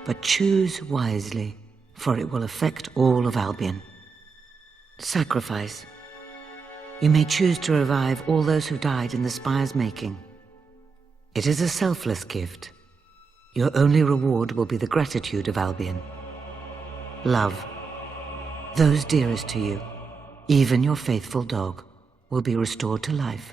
but choose wisely, for it will affect all of Albion. Sacrifice. You may choose to revive all those who died in the spire's making. It is a selfless gift. Your only reward will be the gratitude of Albion. Love. Those dearest to you, even your faithful dog, will be restored to life.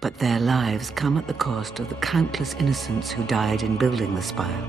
But their lives come at the cost of the countless innocents who died in building the spire.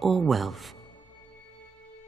Or wealth.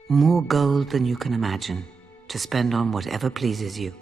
More gold than you can imagine, to spend on whatever pleases you.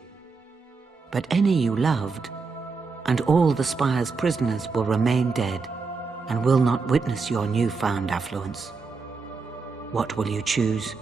But any you loved, and all the spire's prisoners will remain dead, and will not witness your newfound affluence. What will you choose?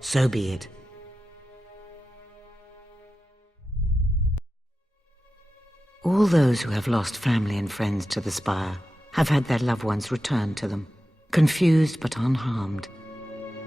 So be it. All those who have lost family and friends to the spire have had their loved ones returned to them, confused but unharmed.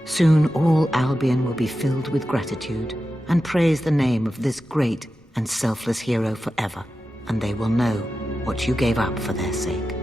Soon all Albion will be filled with gratitude and praise the name of this great and selfless hero forever, and they will know what you gave up for their sake.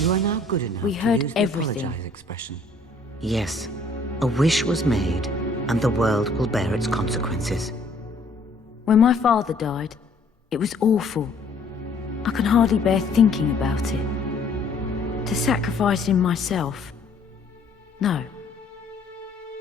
You are now good enough We heard to use the everything. apologize expression. Yes, a wish was made, and the world will bear its consequences. When my father died, it was awful. I can hardly bear thinking about it. To sacrifice him myself. No.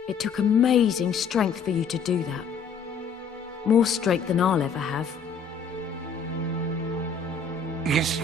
It took amazing strength for you to do that. More strength than I'll ever have. Yes,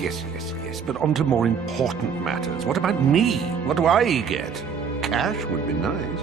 but on to more important matters. What about me? What do I get? Cash would be nice.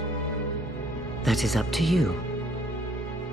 That is up to you.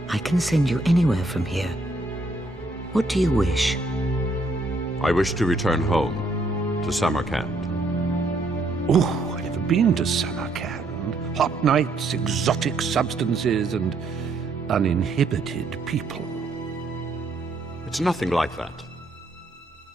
I can send you anywhere from here. What do you wish? I wish to return home, to Samarkand. Oh, I've never been to Samarkand. Hot nights, exotic substances, and uninhibited people. It's nothing like that.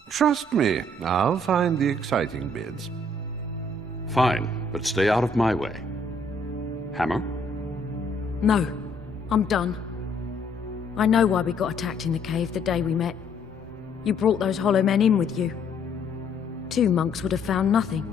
Trust me, I'll find the exciting bits. Fine, but stay out of my way. Hammer? No, I'm done. I know why we got attacked in the cave the day we met. You brought those hollow men in with you. 2 monks would have found nothing,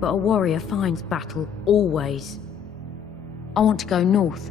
but a warrior finds battle always. I want to go north,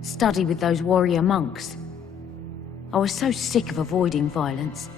study with those warrior monks. I was so sick of avoiding violence.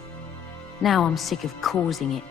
Now I'm sick of causing it.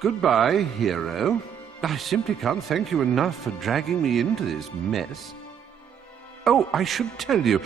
Goodbye, hero. I simply can't thank you enough for dragging me into this mess. Oh, I should tell you,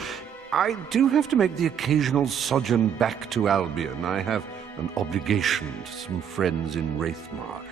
I do have to make the occasional sojourn back to Albion. I have an obligation to some friends in Wraithmarsh.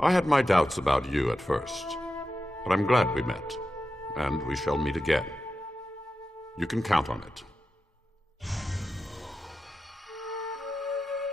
I had my doubts about you at first, but I'm glad we met, and we shall meet again. You can count on it.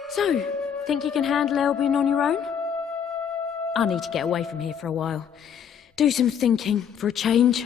So, think you can handle Albion on your own? I need to get away from here for a while. Do some thinking for a change.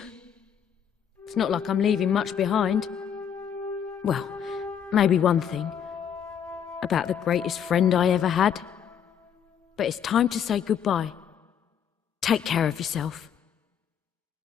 It's not like I'm leaving much behind. Well, maybe one thing. About the greatest friend I ever had. But it's time to say goodbye. Take care of yourself.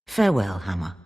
Farewell, Hammer.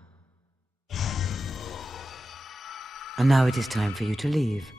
And now it is time for you to leave.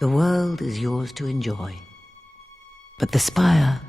The world is yours to enjoy. But the spire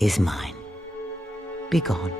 is mine. Be gone.